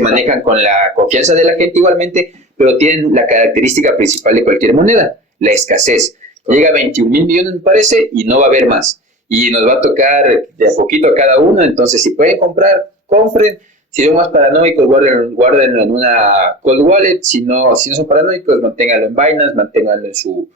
manejan con la confianza de la gente igualmente, pero tienen la característica principal de cualquier moneda, la escasez. Llega a 21 mil millones, me parece, y no va a haber más. Y nos va a tocar de a poquito a cada uno, entonces si pueden comprar, compren. Si son más paranoicos, guárdenlo en una cold wallet. Si no son paranoicos, manténganlo en Binance, manténganlo en su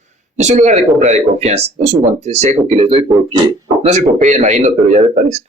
lugar de compra de confianza. No es un consejo que les doy porque no soy Popeye el marino, pero ya me parezco.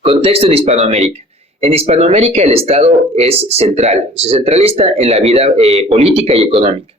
Contexto en Hispanoamérica. En Hispanoamérica el Estado es central, se centraliza en la vida política y económica,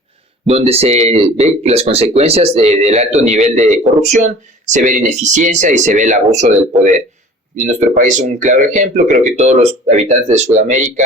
donde se ve las consecuencias del alto nivel de corrupción, se ve la ineficiencia y se ve el abuso del poder. En nuestro país es un claro ejemplo, creo que todos los habitantes de Sudamérica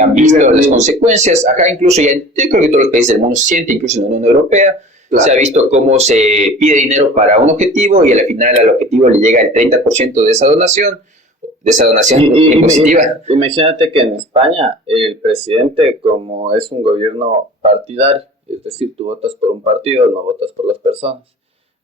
han visto las consecuencias, acá incluso yo creo que todos los países del mundo se sienten, incluso en la Unión Europea, claro. Se ha visto cómo se pide dinero para un objetivo y al final al objetivo le llega el 30% de esa donación impositiva. Imagínate que en España el presidente, como es un gobierno partidario, es decir, tú votas por un partido, no votas por las personas.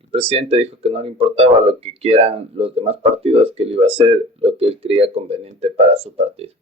El presidente dijo que no le importaba lo que quieran los demás partidos, que él iba a hacer lo que él creía conveniente para su partido.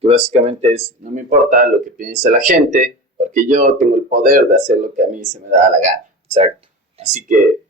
Que básicamente es, no me importa lo que piense la gente, porque yo tengo el poder de hacer lo que a mí se me da la gana. Exacto. Así que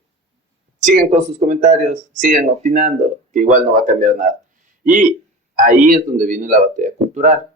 sigan con sus comentarios, sigan opinando, que igual no va a cambiar nada. Y ahí es donde viene la batalla cultural,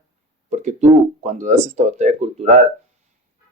porque tú cuando das esta batalla cultural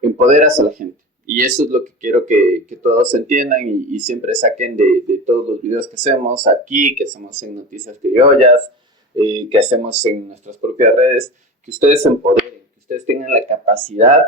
empoderas a la gente, y eso es lo que quiero que todos entiendan y siempre saquen de todos los videos que hacemos aquí, que hacemos en Noticias Criollas, que hacemos en nuestras propias redes, que ustedes se empoderen, que ustedes tengan la capacidad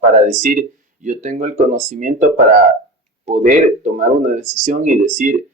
para decir, yo tengo el conocimiento para poder tomar una decisión y decir,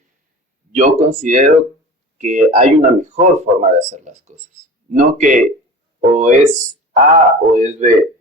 yo considero que hay una mejor forma de hacer las cosas. No que o es A o es B.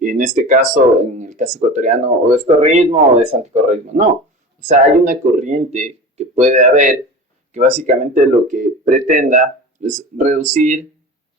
Y en este caso, en el caso ecuatoriano, o es correísmo o es anticorreísmo. No. O sea, hay una corriente que puede haber que básicamente lo que pretenda es reducir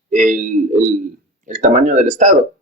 el tamaño del Estado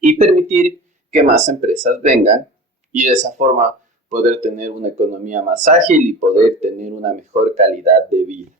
y permitir que más empresas vengan y de esa forma poder tener una economía más ágil y poder tener una mejor calidad de vida.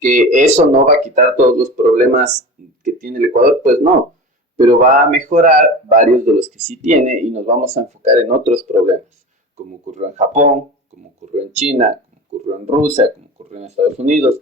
Que eso no va a quitar todos los problemas que tiene el Ecuador, pues no, pero va a mejorar varios de los que sí tiene y nos vamos a enfocar en otros problemas, como ocurrió en Japón, como ocurrió en China, como ocurrió en Rusia, como ocurrió en Estados Unidos,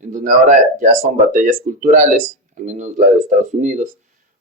en donde ahora ya son batallas culturales, al menos la de Estados Unidos,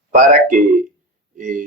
para que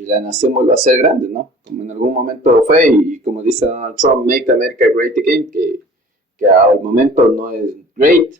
la nación vuelva a ser grande, ¿no? Como en algún momento fue, y como dice Donald Trump, Make America Great Again, que al momento no es great.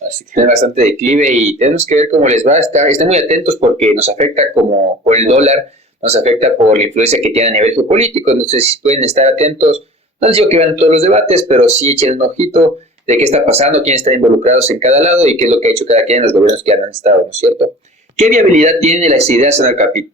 Así que tiene bastante declive y tenemos que ver cómo les va. Estén muy atentos porque nos afecta como por el dólar, nos afecta por la influencia que tiene a nivel geopolítico. Entonces, si pueden estar atentos, no les digo que vean todos los debates, pero sí echen un ojito de qué está pasando, quiénes están involucrados en cada lado y qué es lo que ha hecho cada quien en los gobiernos que han estado, ¿no es cierto? ¿Qué viabilidad tienen las ideas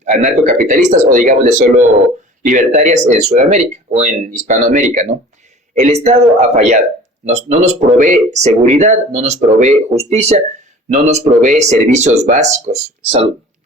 anarcocapitalistas o digamos de solo libertarias en Sudamérica o en Hispanoamérica, ¿no? El Estado ha fallado. No nos provee seguridad, no nos provee justicia, no nos provee servicios básicos,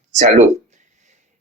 salud.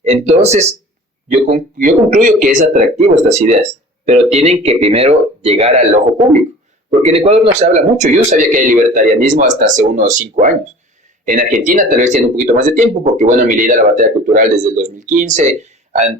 Entonces, yo concluyo que es atractivo estas ideas, pero tienen que primero llegar al ojo público, porque en Ecuador no se habla mucho. Yo no sabía que hay libertarianismo hasta hace unos 5 años. En Argentina tal vez tiene un poquito más de tiempo, porque bueno, Milei da la batalla cultural desde el 2015,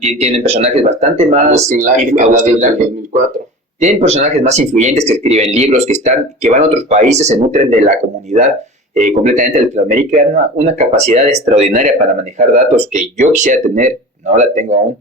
tienen personajes bastante más... Agustín Laje, 2004. Tienen personajes más influyentes que escriben libros, que van a otros países, se nutren de la comunidad completamente latinoamericana, una capacidad extraordinaria para manejar datos que yo quisiera tener, no la tengo aún.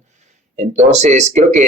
Entonces, creo que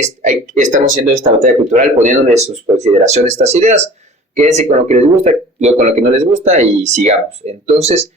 estamos haciendo esta batalla cultural, poniéndole sus consideraciones, estas ideas. Quédense con lo que les gusta, con lo que no les gusta y sigamos. Entonces,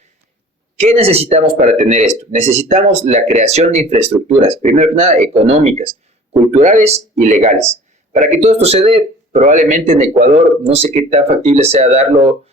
¿qué necesitamos para tener esto? Necesitamos la creación de infraestructuras, primero que nada, económicas, culturales y legales. Para que todo esto se dé, probablemente en Ecuador, no sé qué tan factible sea darlo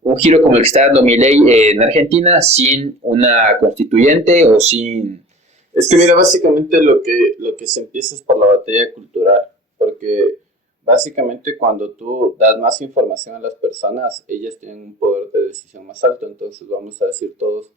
un giro como el que está dando Milei en Argentina, sin una constituyente o sin... Es que mira, básicamente lo que se empieza es por la batalla cultural, porque básicamente cuando tú das más información a las personas, ellas tienen un poder de decisión más alto. Entonces vamos a decir todos,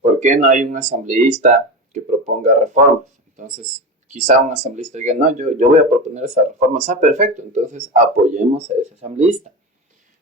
¿por qué no hay un asambleísta que proponga reformas. Entonces, quizá un asambleísta diga, no, yo voy a proponer esas reformas. Ah, perfecto, entonces apoyemos a ese asambleísta.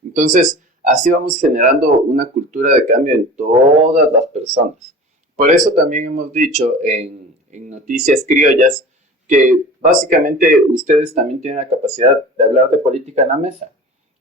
Entonces, así vamos generando una cultura de cambio en todas las personas. Por eso también hemos dicho en Noticias Criollas que básicamente ustedes también tienen la capacidad de hablar de política en la mesa.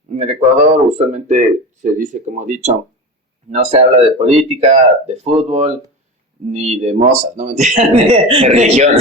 En el Ecuador usualmente se dice, como he dicho, no se habla de política, de fútbol, ni de mozas, no mentira, De religión.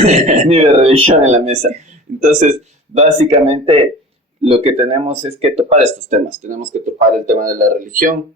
ni de religión en la mesa. Entonces, básicamente lo que tenemos es que topar estos temas. Tenemos que topar el tema de la religión.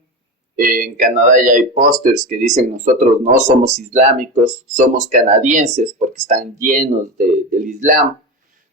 En Canadá ya hay pósters que dicen nosotros no somos islámicos, somos canadienses porque están llenos del Islam.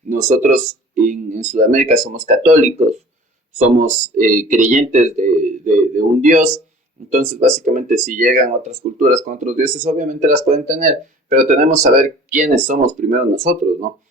Nosotros en Sudamérica somos católicos, somos creyentes de un Dios. Entonces, básicamente, si llegan otras culturas con otros dioses, obviamente las pueden tener, pero tenemos que saber quiénes somos primero nosotros, ¿no?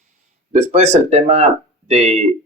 Después, el tema de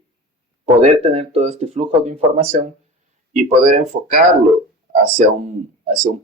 poder tener todo este flujo de información y poder enfocarlo hacia un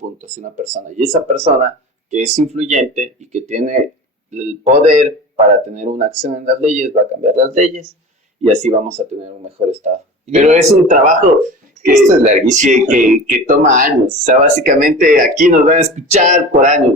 punto, hacia una persona. Y esa persona que es influyente y que tiene el poder para tener una acción en las leyes, va a cambiar las leyes y así vamos a tener un mejor estado. Pero es un trabajo que esto es larguísimo, que toma años. O sea, básicamente aquí nos van a escuchar por años.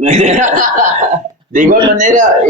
De igual manera,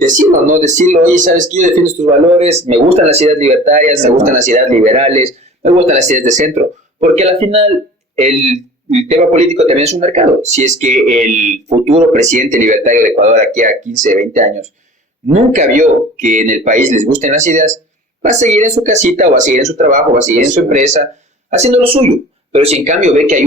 decirlo, ¿no? Decirlo, oye, ¿sabes qué? Yo defiendo tus valores, me gustan las ideas libertarias, me gustan las ideas liberales, me gustan las ideas de centro, porque al final el tema político también es un mercado. Si es que el futuro presidente libertario de Ecuador, aquí a 15, 20 años, nunca vio que en el país les gusten las ideas, va a seguir en su casita, o va a seguir en su trabajo, o va a seguir en su empresa, haciendo lo suyo. Pero si en cambio ve que hay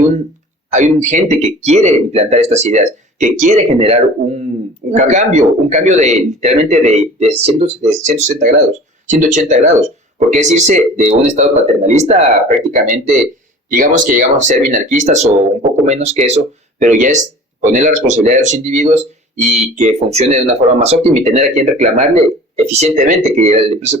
un gente que quiere implantar estas ideas, que quiere generar un cambio de literalmente de 160 grados, 180 grados, porque es irse de un estado paternalista a prácticamente, digamos que llegamos a ser minarquistas o un poco menos que eso, pero ya es poner la responsabilidad de los individuos y que funcione de una forma más óptima y tener a quien reclamarle eficientemente, que a la empresa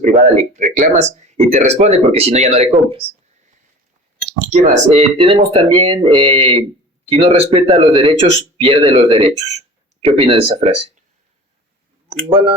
privada le reclamas y te responde, porque si no ya no le compras. ¿Qué más? Tenemos también, quien no respeta los derechos, pierde los derechos. ¿Qué opinas de esa frase? Bueno,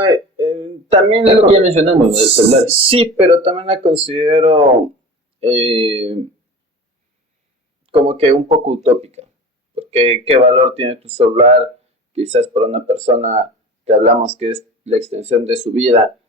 también... Es lo que ya mencionamos, del celular. Sí, pero también la considero como que un poco utópica. Porque ¿qué valor tiene tu celular? Quizás para una persona que hablamos que es la extensión de su vida,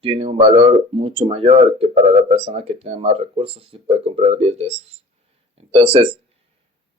tiene un valor mucho mayor que para la persona que tiene más recursos y puede comprar 10 de esos. Entonces,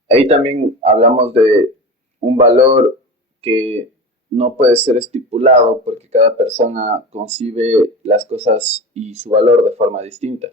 ahí también hablamos de un valor que no puede ser estipulado porque cada persona concibe las cosas y su valor de forma distinta.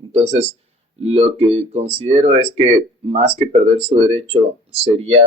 Entonces, lo que considero es que más que perder su derecho sería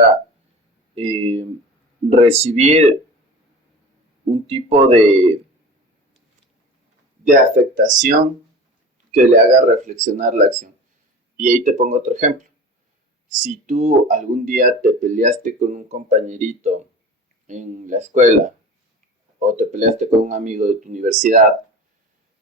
recibir un tipo de afectación que le haga reflexionar la acción. Y ahí te pongo otro ejemplo. Si tú algún día te peleaste con un compañerito en la escuela, o te peleaste con un amigo de tu universidad,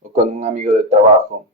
o con un amigo de trabajo,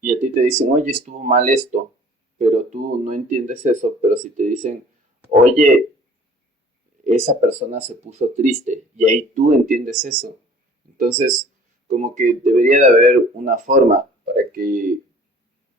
y a ti te dicen, oye, estuvo mal esto, pero tú no entiendes eso, pero si te dicen, oye, esa persona se puso triste, y ahí tú entiendes eso, entonces como que debería de haber una forma para que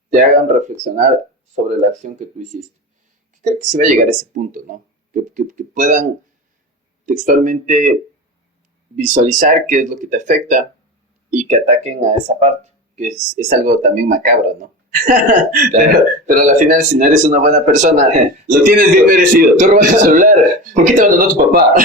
te hagan reflexionar sobre la acción que tú hiciste. Creo que sí va a llegar a ese punto, ¿no? Que puedan textualmente visualizar qué es lo que te afecta y que ataquen a esa parte, que es algo también macabro, ¿no? pero al final, si no eres una buena persona, lo tienes bien merecido. Tú robaste el celular, ¿por qué te abandonó tu papá?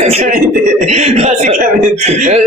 Básicamente.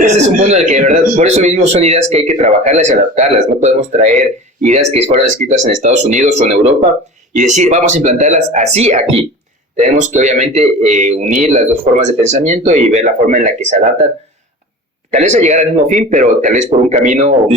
Ese es un punto en el que, de verdad, por eso mismo son ideas que hay que trabajarlas y adaptarlas. No podemos traer ideas que fueron escritas en Estados Unidos o en Europa y decir, vamos a implantarlas así aquí. Tenemos que, obviamente, unir las dos formas de pensamiento y ver la forma en la que se adaptan. Tal vez a llegar al mismo fin, pero tal vez por un camino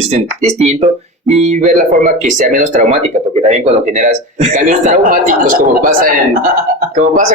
distinto. Y ver la forma que sea menos traumática, porque también cuando generas cambios traumáticos, como pasa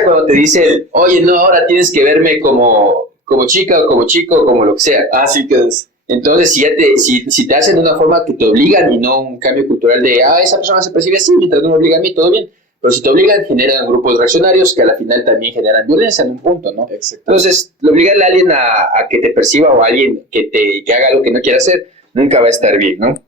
cuando te dicen, oye, no, ahora tienes que verme como chica o como chico o como lo que sea. Así que es. Entonces, si te hacen de una forma que te obligan y no un cambio cultural de, esa persona se percibe así, mientras no me obliga a mí, todo bien. Pero si te obligan, generan grupos reaccionarios que a la final también generan violencia en un punto, ¿no? Exacto. Entonces, obligarle a alguien a que te perciba o a alguien que haga algo que no quiera hacer, nunca va a estar bien, ¿no?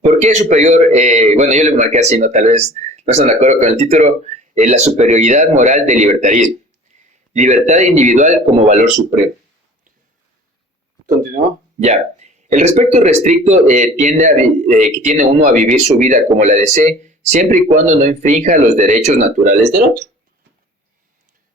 ¿Por qué superior? Bueno, yo le marqué así, ¿no? Tal vez no están de acuerdo con el título. La superioridad moral del libertarismo. Libertad individual como valor supremo. ¿Continúa? Ya. El respeto restricto que tiene uno a vivir su vida como la desee, siempre y cuando no infrinja los derechos naturales del otro.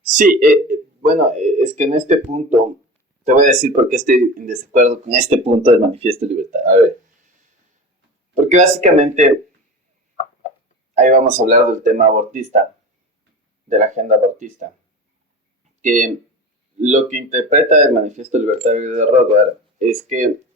Sí, bueno, es que en este punto, te voy a decir por qué estoy en desacuerdo con este punto del Manifiesto de Libertad. A ver. Porque básicamente, ahí vamos a hablar del tema abortista, de la agenda abortista, que lo que interpreta el Manifiesto de Libertad de Rothbard es que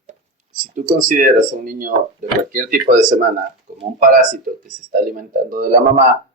si tú consideras a un niño de cualquier tipo de semana como un parásito que se está alimentando de la mamá,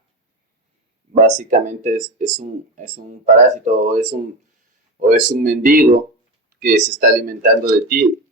básicamente es un parásito o es un mendigo que se está alimentando de ti,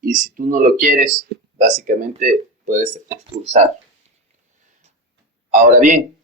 y si tú no lo quieres, básicamente puedes expulsarlo. Ahora bien,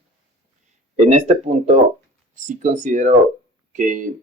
en este punto sí considero que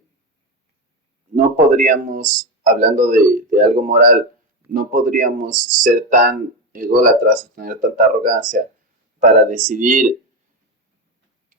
no podríamos, hablando de algo moral, no podríamos ser tan ególatras o tener tanta arrogancia para decidir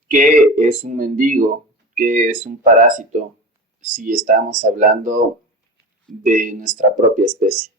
qué es un mendigo, qué es un parásito, si estamos hablando de nuestra propia especie.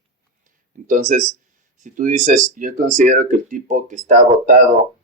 Entonces, si tú dices, yo considero que el tipo que está botado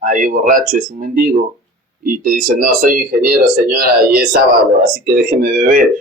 ahí borracho es un mendigo, y te dice, no, soy ingeniero, señora, y es sábado, así que déjeme beber.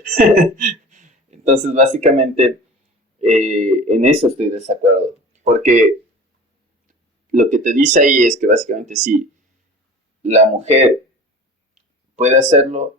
Entonces, básicamente, en eso estoy de desacuerdo, porque lo que te dice ahí es que básicamente sí, la mujer puede hacerlo,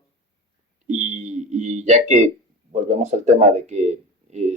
y ya que volvemos al tema de que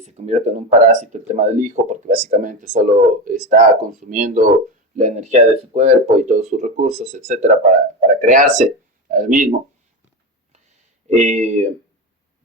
se convierte en un parásito el tema del hijo, porque básicamente solo está consumiendo la energía de su cuerpo y todos sus recursos, etcétera, para crearse al mismo.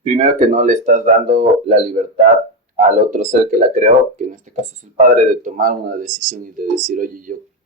Primero que no le estás dando la libertad al otro ser que la creó, que en este caso es el padre, de tomar una decisión y de decir, oye,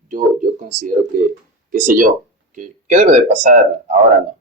yo considero que, qué sé yo, ¿qué debe de pasar? Ahora no.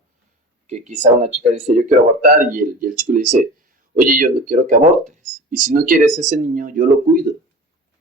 Que quizá una chica dice, yo quiero abortar, y el chico le dice, oye, yo no quiero que abortes, y si no quieres ese niño, yo lo cuido.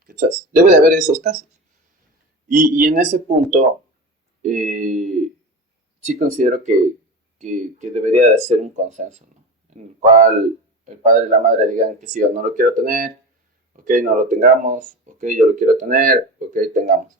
¿Cachas? Debe de haber esos casos. Y en ese punto, sí considero que debería de ser un consenso, ¿no? En el cual el padre y la madre digan que sí, yo no lo quiero tener, ok, no lo tengamos, ok, yo lo quiero tener, ok, tengamos.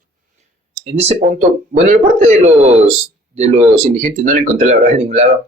En ese punto, bueno, la parte de los indigentes no la encontré la verdad en ningún lado.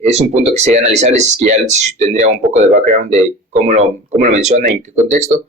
Es un punto que sería analizable si es que ya tendría un poco de background de cómo lo menciona y en qué contexto.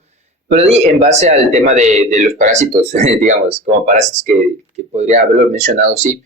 Pero ahí, en base al tema de los parásitos, digamos, como parásitos que podría haberlo mencionado, sí.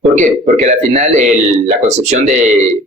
¿Por qué? Porque al final la concepción de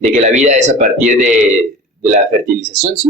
que la vida es a partir de la fertilización, ¿sí?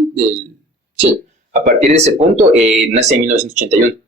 Sí. A partir de ese punto, nace en 1981.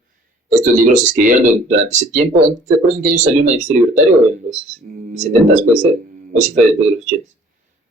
Estos libros se escribieron durante ese tiempo. ¿Te acuerdas en qué año salió el Manifiesto Libertario? ¿En los 70s puede ser? ¿O si fue después de los 80s?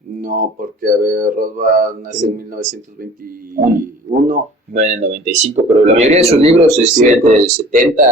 No, porque, a ver, Rothbard nace en 1921. Bueno, en el 95, pero la mayoría de sus libros se escriben entre el 60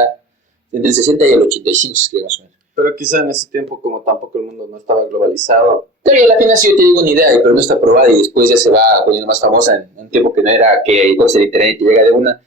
y el 85 se escribe más o menos. Pero quizá en ese tiempo, como tampoco el mundo no estaba globalizado. Pero a la final sí yo te digo una idea, pero no está probada, y después ya se va poniendo más famosa en un tiempo que no era que con el internet y llega de una.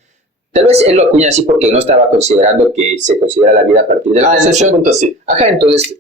Tal vez él lo acuña así porque no estaba considerando que se considera la vida a partir de la concepción. En ese punto sí. Ajá, entonces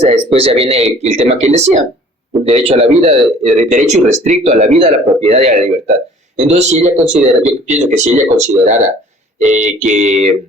después ya viene el tema que él decía, el derecho a la vida, el derecho irrestricto a la vida, a la propiedad y a la libertad. Entonces, si ella considera, yo pienso que si ella considerara que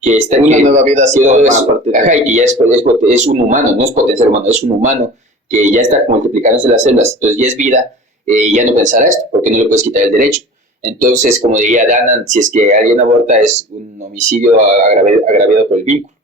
esta una nueva vida se forma a partir de... Ajá, y que ya es un humano, no es potencial humano, es un humano que ya está multiplicándose las células, entonces ya es vida, ya no pensará esto, porque no le puedes quitar el derecho. Entonces, como diría Dana, si es que alguien aborta es un homicidio agraviado por el vínculo.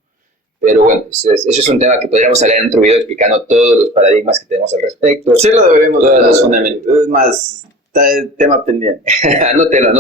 Pero bueno, eso es un tema que podríamos hablar en otro video explicando todos los paradigmas que tenemos al respecto. Sí, lo deberíamos todos los fundamentos. Es más, está el tema pendiente. Anótelo.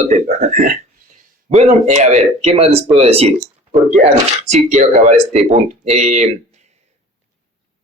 Bueno, a ver, ¿qué más les puedo decir? Porque sí quiero acabar este punto.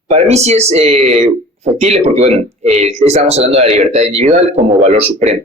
Para mí sí es factible porque, bueno, estamos hablando de la libertad individual como valor supremo.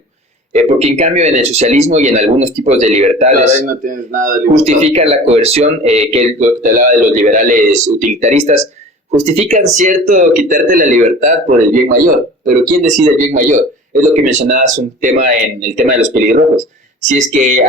Porque en cambio en el socialismo y en algunos tipos de libertades Claro, ahí no tienes nada de libertad. justifican la coerción, que es lo que te hablaba de los liberales utilitaristas, justifican cierto quitarte la libertad por el bien mayor. Pero ¿quién decide el bien mayor? Es lo que mencionabas un tema en el tema de los pelirrojos. Si es que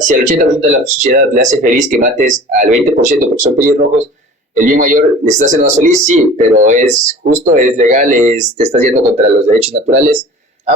si al 80% de la sociedad le hace feliz que mates al 20% porque son pelirrojos, el bien mayor le está haciendo más feliz, sí, pero es justo, es legal, te estás yendo contra los derechos naturales.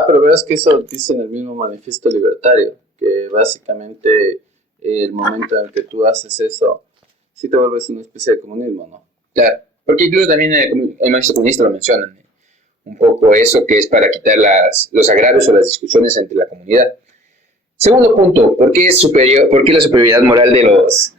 Pero verás que eso dice en el mismo manifiesto libertario, que básicamente el momento en que tú haces eso, sí te vuelves una especie de comunismo, ¿no? Claro, porque incluso también el manifiesto comunista lo mencionan, un poco eso que es para quitar los agravios o las discusiones entre la comunidad. Segundo punto, ¿por qué la superioridad moral de los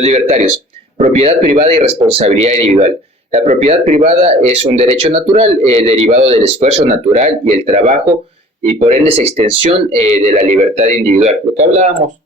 libertarios? Propiedad privada y responsabilidad individual. La propiedad privada es un derecho natural derivado del esfuerzo natural y el trabajo, y por ende es extensión de la libertad individual. Lo que hablábamos,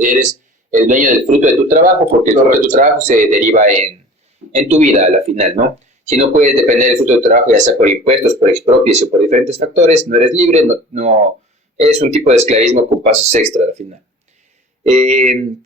eres el dueño del fruto de tu trabajo, porque el fruto de tu trabajo se deriva en tu vida a la final, ¿no? Si no puedes depender del fruto de tu trabajo, ya sea por impuestos, por expropios o por diferentes factores, no eres libre, no es un tipo de esclavismo con pasos extra al final.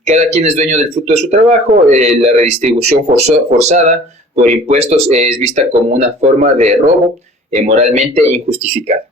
Cada quien es dueño del fruto de su trabajo. La redistribución forzada por impuestos es vista como una forma de robo moralmente injustificada.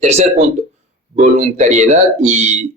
Tercer punto, voluntariedad y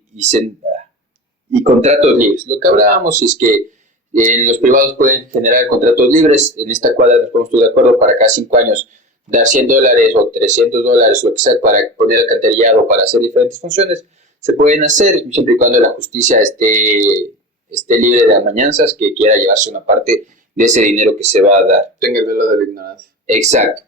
contratos libres. Lo que hablábamos es que los privados pueden generar contratos libres. En esta cuadra nos ponemos todos de acuerdo para cada 5 años dar $100 o $300, lo que sea, para poner alcantarillado, para hacer diferentes funciones. Se pueden hacer siempre y cuando la justicia esté libre de amañanzas, que quiera llevarse una parte de ese dinero que se va a dar. Tenga el velo de la ignorancia. Exacto.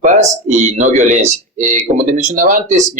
Paz y no violencia. Como te mencionaba antes,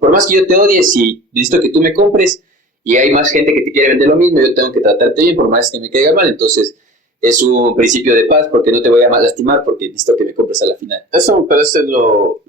por más que yo te odie, si necesito que tú me compres y hay más gente que te quiere vender lo mismo, yo tengo que tratarte bien por más que me caiga mal. Entonces es un principio de paz, porque no te voy a lastimar, porque necesito que me compres a la final. Eso me parece lo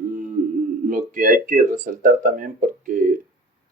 que hay que resaltar también, porque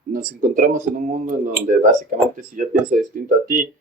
nos encontramos en un mundo en donde básicamente si yo pienso distinto a ti,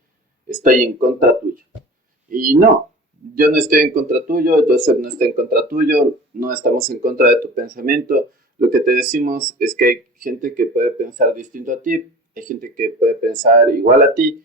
estoy en contra tuyo. Y no, yo no estoy en contra tuyo, Joseph no está en contra tuyo, no estamos en contra de tu pensamiento. Lo que te decimos es que hay gente que puede pensar distinto a ti, hay gente que puede pensar igual a ti,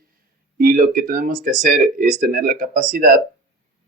y lo que tenemos que hacer es tener la capacidad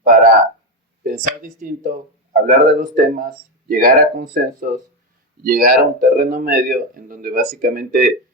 para pensar distinto, hablar de los temas, llegar a consensos, llegar a un terreno medio en donde básicamente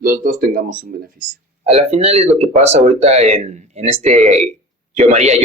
los dos tengamos un beneficio. A la final es lo que pasa ahorita en este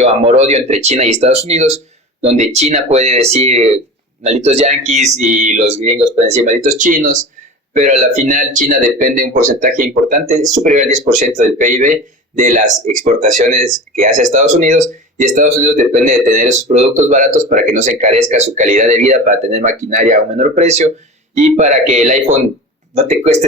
amor-odio entre China y Estados Unidos, donde China puede decir malditos yanquis y los gringos pueden decir malditos chinos, pero a la final China depende de un porcentaje importante, es superior al 10% del PIB de las exportaciones que hace Estados Unidos, y Estados Unidos depende de tener esos productos baratos para que no se encarezca su calidad de vida, para tener maquinaria a un menor precio y para que el iPhone no te cueste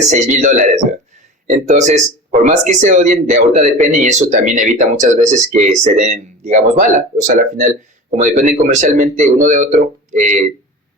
$6,000. Entonces, por más que se odien, de ahorita dependen, y eso también evita muchas veces que se den, digamos, mala. O sea, al final, como dependen comercialmente uno de otro,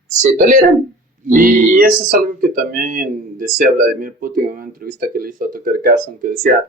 se toleran. Y eso es algo que también decía Vladimir Putin en una entrevista que le hizo a Tucker Carlson, que decía,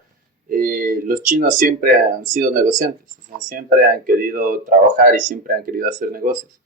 los chinos siempre han sido negociantes, o sea, siempre han querido trabajar y siempre han querido hacer negocios.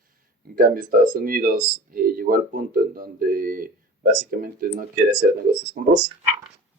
En cambio, Estados Unidos llegó al punto en donde básicamente no quiere hacer negocios con Rusia.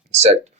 Exacto.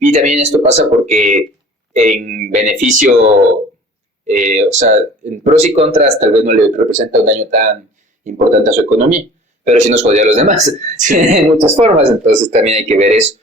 Y también esto pasa porque en beneficio, o sea, en pros y contras tal vez no le representa un daño tan importante a su economía, pero sí nos jodió a los demás en muchas formas, entonces también hay que ver eso.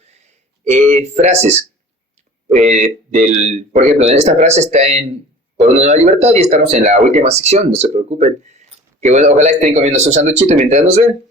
Frases. Por ejemplo, esta frase está Por una nueva libertad y estamos en la última sección, no se preocupen. Que bueno, ojalá estén comiéndose un sanduchito mientras nos ven.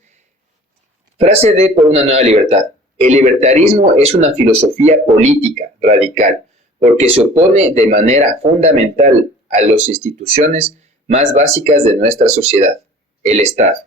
Frase de Por una nueva libertad. El libertarismo es una filosofía política radical porque se opone de manera fundamental a las instituciones más básicas de nuestra sociedad, el Estado.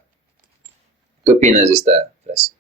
¿Qué opinas de esta frase?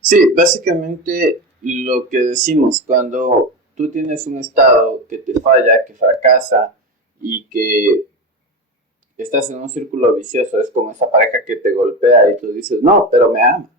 Sí, básicamente lo que decimos, cuando tú tienes un Estado que te falla, que fracasa y que estás en un círculo vicioso, es como esa pareja que te golpea y tú dices, no, pero me ama.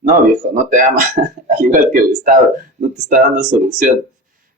No, viejo, no te ama, al igual que el Estado, no te está dando soluciones.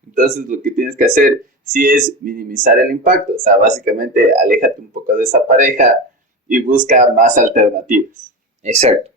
Entonces lo que tienes que hacer sí es minimizar el impacto, o sea, básicamente aléjate un poco de esa pareja y busca más alternativas. Exacto.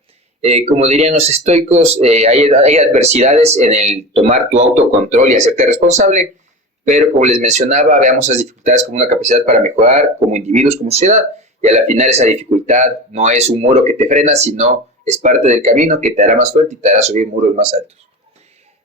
Como dirían los estoicos, hay adversidades en el tomar tu autocontrol y hacerte responsable, pero como les mencionaba, veamos esas dificultades como una capacidad para mejorar como individuos, como sociedad, y a la final esa dificultad no es un muro que te frena, sino es parte del camino que te hará más fuerte y te hará subir muros más altos.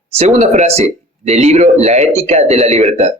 Segunda frase del libro La ética de la libertad.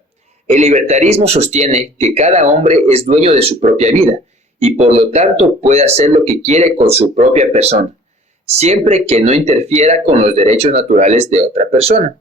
El libertarismo sostiene que cada hombre es dueño de su propia vida y por lo tanto puede hacer lo que quiere con su propia persona, siempre que no interfiera con los derechos naturales de otra persona.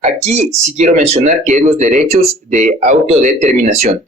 Aquí sí quiero mencionar que es los derechos de autodeterminación.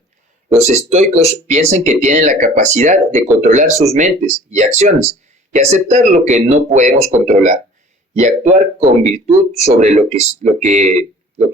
Los estoicos piensan que tienen la capacidad de controlar sus mentes y acciones y aceptar lo que no podemos controlar y actuar con virtud sobre lo que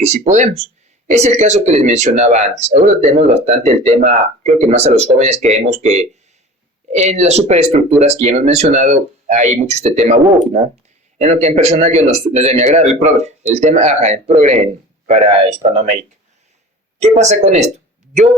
sí podemos. Es el caso que les mencionaba antes. Ahora tenemos bastante el tema, creo que más a los jóvenes que vemos que en las superestructuras que ya hemos mencionado hay mucho este tema woke, ¿no? En lo que en personal yo no es de mi agrado. El progre. El tema, el progre para Hispanoamérica. ¿Qué pasa con esto? Yo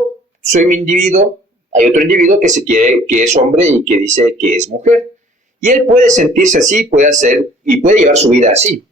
soy mi individuo, hay otro individuo que se quiere, que es hombre y que dice que es mujer. Y él puede sentirse así, puede hacer y puede llevar su vida así.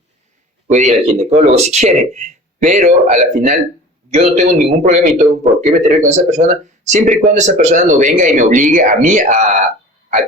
Puede ir al ginecólogo si quiere, pero a la final yo no tengo ningún problema y tengo por qué meterme con esa persona, siempre y cuando esa persona no venga y me obligue a mí a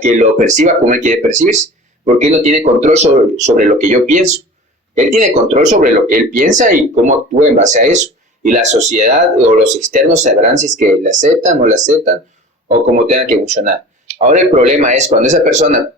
que lo perciba como él quiere percibirse, porque él no tiene control sobre lo que yo pienso. Él tiene control sobre lo que él piensa y cómo actúa en base a eso. Y la sociedad o los externos sabrán si es que le aceptan o le aceptan o cómo tenga que funcionar. Ahora el problema es cuando esa persona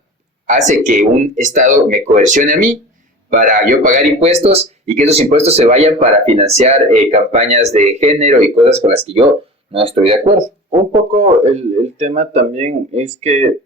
hace que un Estado me coercione a mí para yo pagar impuestos y que esos impuestos se vayan para financiar campañas de género y cosas con las que yo no estoy de acuerdo. Un poco el tema también es que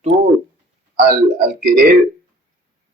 tú al querer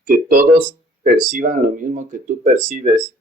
que todos perciban lo mismo que tú percibes,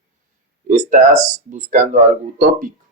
estás buscando algo utópico,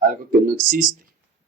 algo que no existe,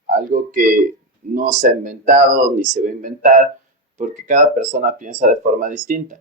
algo que no se ha inventado ni se va a inventar, porque cada persona piensa de forma distinta.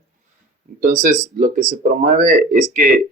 Entonces, lo que se promueve es que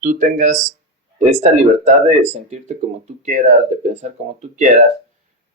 tú tengas esta libertad de sentirte como tú quieras, de pensar como tú quieras,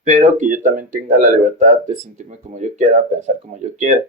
pero que yo también tenga la libertad de sentirme como yo quiera, pensar como yo quiera.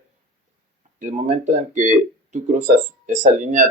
El momento en que tú cruzas esa línea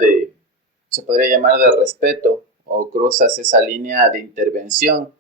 se podría llamar de respeto, o cruzas esa línea de intervención,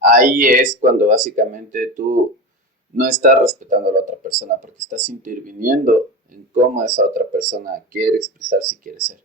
ahí es cuando básicamente tú no estás respetando a la otra persona, porque estás interviniendo en cómo esa otra persona quiere expresar si quiere ser.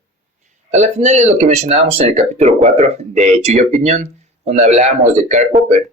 A la final es lo que mencionábamos en el capítulo 4 de Hecho y Opinión, donde hablábamos de Karl Popper.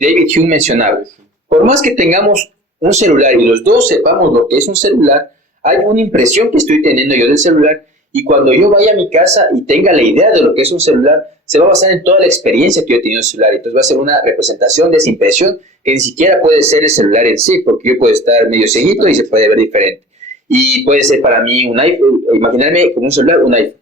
David Hume mencionaba, por más que tengamos un celular y los dos sepamos lo que es un celular, hay una impresión que estoy teniendo yo del celular y cuando yo vaya a mi casa y tenga la idea de lo que es un celular, se va a basar en toda la experiencia que yo he tenido en el celular. Entonces va a ser una representación de esa impresión que ni siquiera puede ser el celular en sí, porque yo puedo estar medio ceguito y se puede ver diferente. Y puede ser para mí un iPhone, imaginarme como un celular, un iPhone.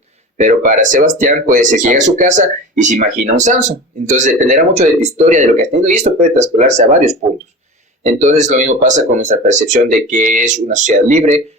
Pero para Sebastián puede ser que llegue a su casa y se imagina un Samsung. Entonces dependerá mucho de tu historia, de lo que has tenido, y esto puede traspolarse a varios puntos. Entonces lo mismo pasa con nuestra percepción de que es una sociedad libre,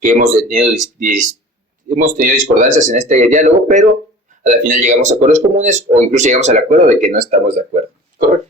que hemos tenido discordancias en este diálogo, pero a la final llegamos a acuerdos comunes o incluso llegamos al acuerdo de que no estamos de acuerdo. Correcto.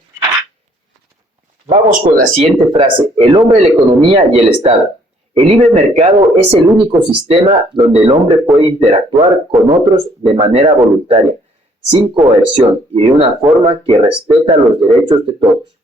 Vamos con la siguiente frase. El hombre, la economía y el Estado. El libre mercado es el único sistema donde el hombre puede interactuar con otros de manera voluntaria, sin coerción y de una forma que respeta los derechos de todos.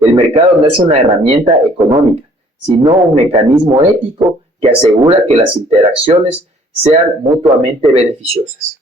El mercado no es una herramienta económica, sino un mecanismo ético que asegura que las interacciones sean mutuamente beneficiosas.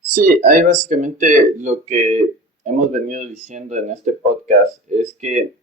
Sí, ahí básicamente lo que hemos venido diciendo en este podcast es que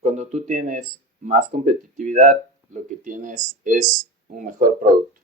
cuando tú tienes más competitividad, lo que tienes es un mejor producto.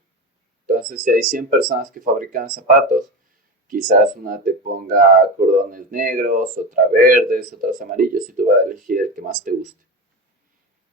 Entonces, si hay 100 personas que fabrican zapatos, quizás una te ponga cordones negros, otra verdes, otras amarillos, y tú vas a elegir el que más te guste.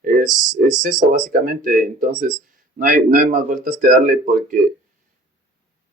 Es eso básicamente. Entonces, no hay más vueltas que darle, porque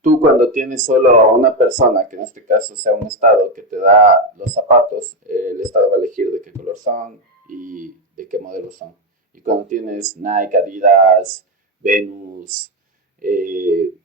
tú cuando tienes solo a una persona, que en este caso sea un estado, que te da los zapatos, el estado va a elegir de qué color son y de qué modelo son. Y cuando tienes Nike, Adidas, Venus,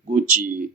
Gucci,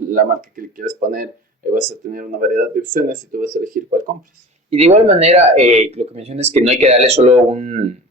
la marca que le quieres poner, vas a tener una variedad de opciones y tú vas a elegir cuál compras. Y de igual manera, lo que mencionas es que no hay que darle solo un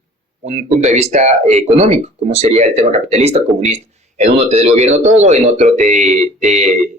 un punto de vista económico, como sería el tema capitalista o comunista. En uno te da el gobierno todo, en otro te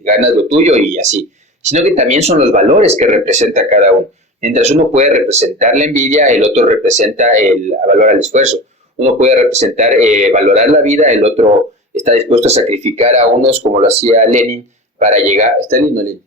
ganas lo tuyo y así. Sino que también son los valores que representa cada uno. Mientras uno puede representar la envidia, el otro representa el valorar el esfuerzo. Uno puede representar valorar la vida, el otro está dispuesto a sacrificar a unos, como lo hacía Lenin, para llegar... ¿Stalin o Lenin?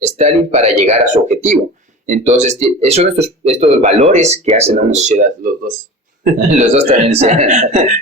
Stalin para llegar a su objetivo. Entonces, esos son estos valores que hacen a una sociedad, los dos. Los dos también.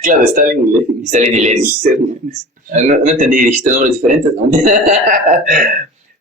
Claro, Stalin y Lenin. Stalin y Lenin. No entendí, dijiste nombres diferentes, ¿no?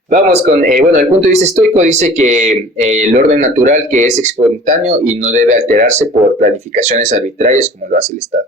Vamos con, el punto de vista estoico dice que el orden natural que es espontáneo y no debe alterarse por planificaciones arbitrarias como lo hace el Estado.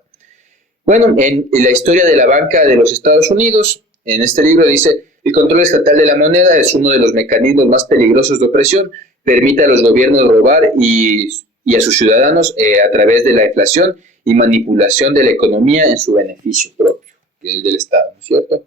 Bueno, en la historia de la banca de los Estados Unidos, en este libro dice, el control estatal de la moneda es uno de los mecanismos más peligrosos de opresión, permite a los gobiernos robar y a sus ciudadanos a través de la inflación y manipulación de la economía en su beneficio propio, que es el del Estado, ¿no es cierto?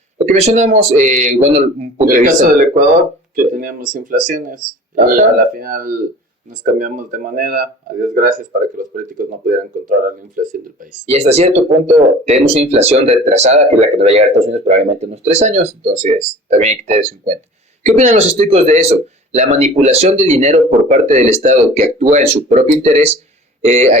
Lo que mencionamos, un punto de el vista... caso del Ecuador, que teníamos inflaciones, a la final nos cambiamos de moneda, a Dios gracias, para que los políticos no pudieran controlar la inflación del país. Y hasta cierto punto tenemos una inflación retrasada, que es la que nos va a llegar a Estados Unidos probablemente en unos 3 años, entonces también hay que tener eso en cuenta. ¿Qué opinan los estoicos de eso? La manipulación del dinero por parte del Estado que actúa en su propio interés a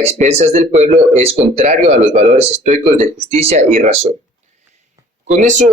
expensas del pueblo es contrario a los valores estoicos de justicia y razón. Con eso,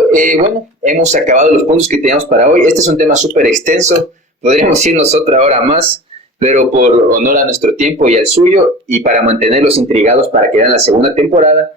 hemos acabado los puntos que teníamos para hoy. Este es un tema súper extenso, podríamos irnos otra hora más, pero por honor a nuestro tiempo y al suyo, y para mantenerlos intrigados para que vean la segunda temporada,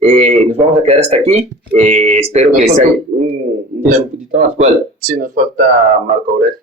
nos vamos a quedar hasta aquí. Espero que les haya... un poquito más. ¿Cuál? Sí, nos falta Marco Aurelio.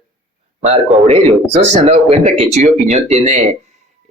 Marco Aurelio. No sé si se han dado cuenta que Chuyo Piñón tiene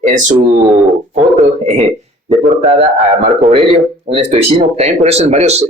en su foto de portada a Marco Aurelio, un estoicismo. También por eso en varios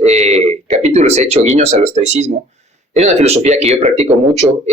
capítulos he hecho guiños al estoicismo. Es una filosofía que yo practico mucho,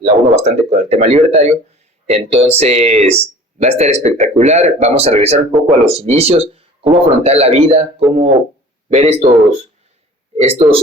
la uno bastante con el tema libertario. Entonces va a estar espectacular. Vamos a regresar un poco a los inicios, cómo afrontar la vida, cómo ver estos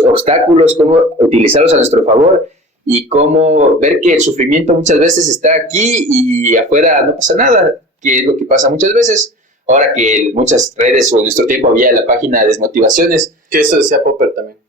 obstáculos, cómo utilizarlos a nuestro favor y cómo ver que el sufrimiento muchas veces está aquí y afuera no pasa nada, que es lo que pasa muchas veces. Ahora que en muchas redes o en nuestro tiempo había la página de desmotivaciones. Que eso decía Popper también.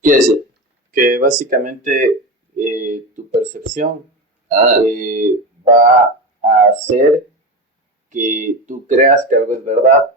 ¿Qué decía? Que básicamente tu percepción va a hacer que tú creas que algo es verdad,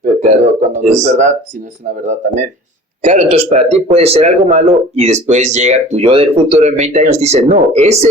pero cuando no es verdad, si no es una verdad a medias. Claro, entonces para ti puede ser algo malo y después llega tu yo del futuro en 20 años y dice, no, ese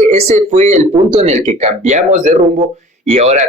fue el punto en el que cambiamos de rumbo y ahora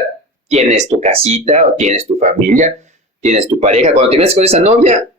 tienes tu casita, o tienes tu familia, tienes tu pareja. Cuando te metes con esa novia,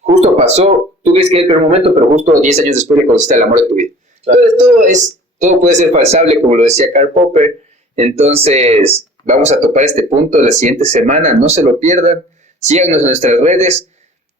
justo pasó, tú crees que es el peor momento, pero justo 10 años después le conociste el amor de tu vida. Claro. Entonces todo puede ser falsable, como lo decía Karl Popper. Entonces vamos a topar este punto la siguiente semana, no se lo pierdan, síganos en nuestras redes.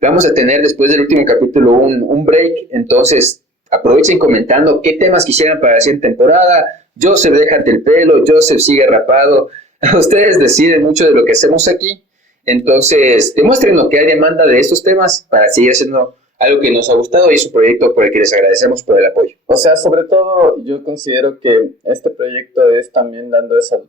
Vamos a tener después del último capítulo un break, entonces aprovechen comentando qué temas quisieran para la siguiente temporada. Joseph, déjate el pelo, Joseph sigue rapado. Ustedes deciden mucho de lo que hacemos aquí, entonces demuestren lo que hay demanda de estos temas para seguir haciendo algo que nos ha gustado y es un proyecto por el que les agradecemos por el apoyo. O sea, sobre todo yo considero que este proyecto es también dando esa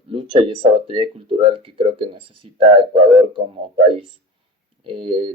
lucha y esa batalla cultural que creo que necesita Ecuador como país.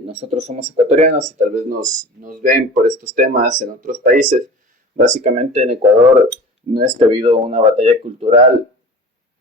Nosotros somos ecuatorianos y tal vez nos ven por estos temas en otros países. Básicamente en Ecuador no es que ha habido una batalla cultural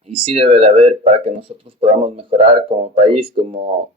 y sí debe de haber para que nosotros podamos mejorar como país, como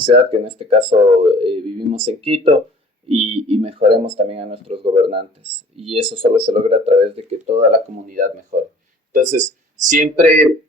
ciudad, que en este caso vivimos en Quito, y mejoremos también a nuestros gobernantes. Y eso solo se logra a través de que toda la comunidad mejore. Entonces, siempre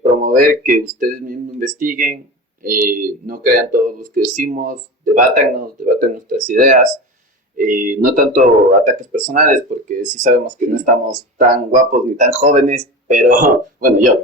promover que ustedes mismos investiguen, no crean todos los que decimos, debaten nuestras ideas, no tanto ataques personales, porque sí sabemos que no estamos tan guapos ni tan jóvenes, pero bueno, yo.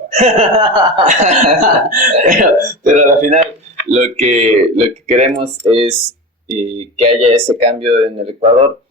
pero al final lo que queremos es que haya ese cambio en el Ecuador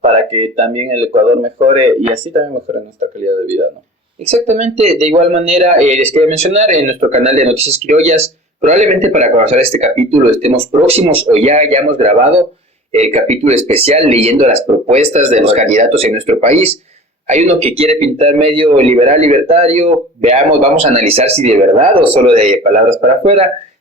para que también el Ecuador mejore y así también mejore nuestra calidad de vida, ¿no? Exactamente, de igual manera les quería mencionar en nuestro canal de Noticias Criollas, probablemente para conocer este capítulo estemos próximos o ya hayamos grabado el capítulo especial leyendo las propuestas de los candidatos en nuestro país. Hay uno que quiere pintar medio liberal, libertario. Veamos, vamos a analizar si de verdad o solo de palabras para afuera.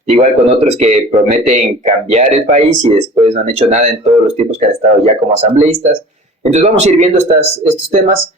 Igual con otros que prometen cambiar el país y después no han hecho nada en todos los tiempos que han estado ya como asambleístas. Entonces vamos a ir viendo estos temas.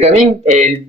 También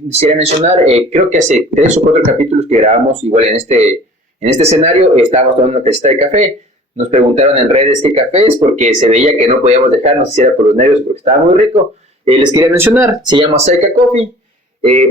quisiera mencionar, creo que hace 3 o 4 capítulos que grabamos igual en este escenario, estábamos tomando una tacita de café. Nos preguntaron en redes qué café es porque se veía que no podíamos dejarnos, si era por los nervios porque estaba muy rico. Les quería mencionar, se llama Saika Coffee.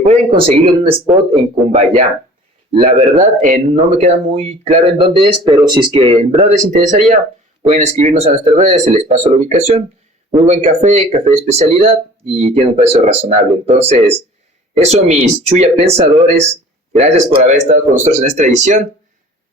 Pueden conseguirlo en un spot en Cumbayá. La verdad, no me queda muy claro en dónde es, pero si es que en verdad les interesaría, pueden escribirnos a nuestras redes, les paso la ubicación. Muy buen café, café de especialidad y tiene un precio razonable. Entonces, eso mis chuya pensadores, gracias por haber estado con nosotros en esta edición.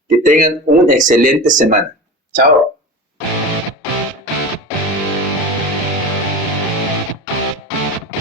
Que tengan una excelente semana. Chao.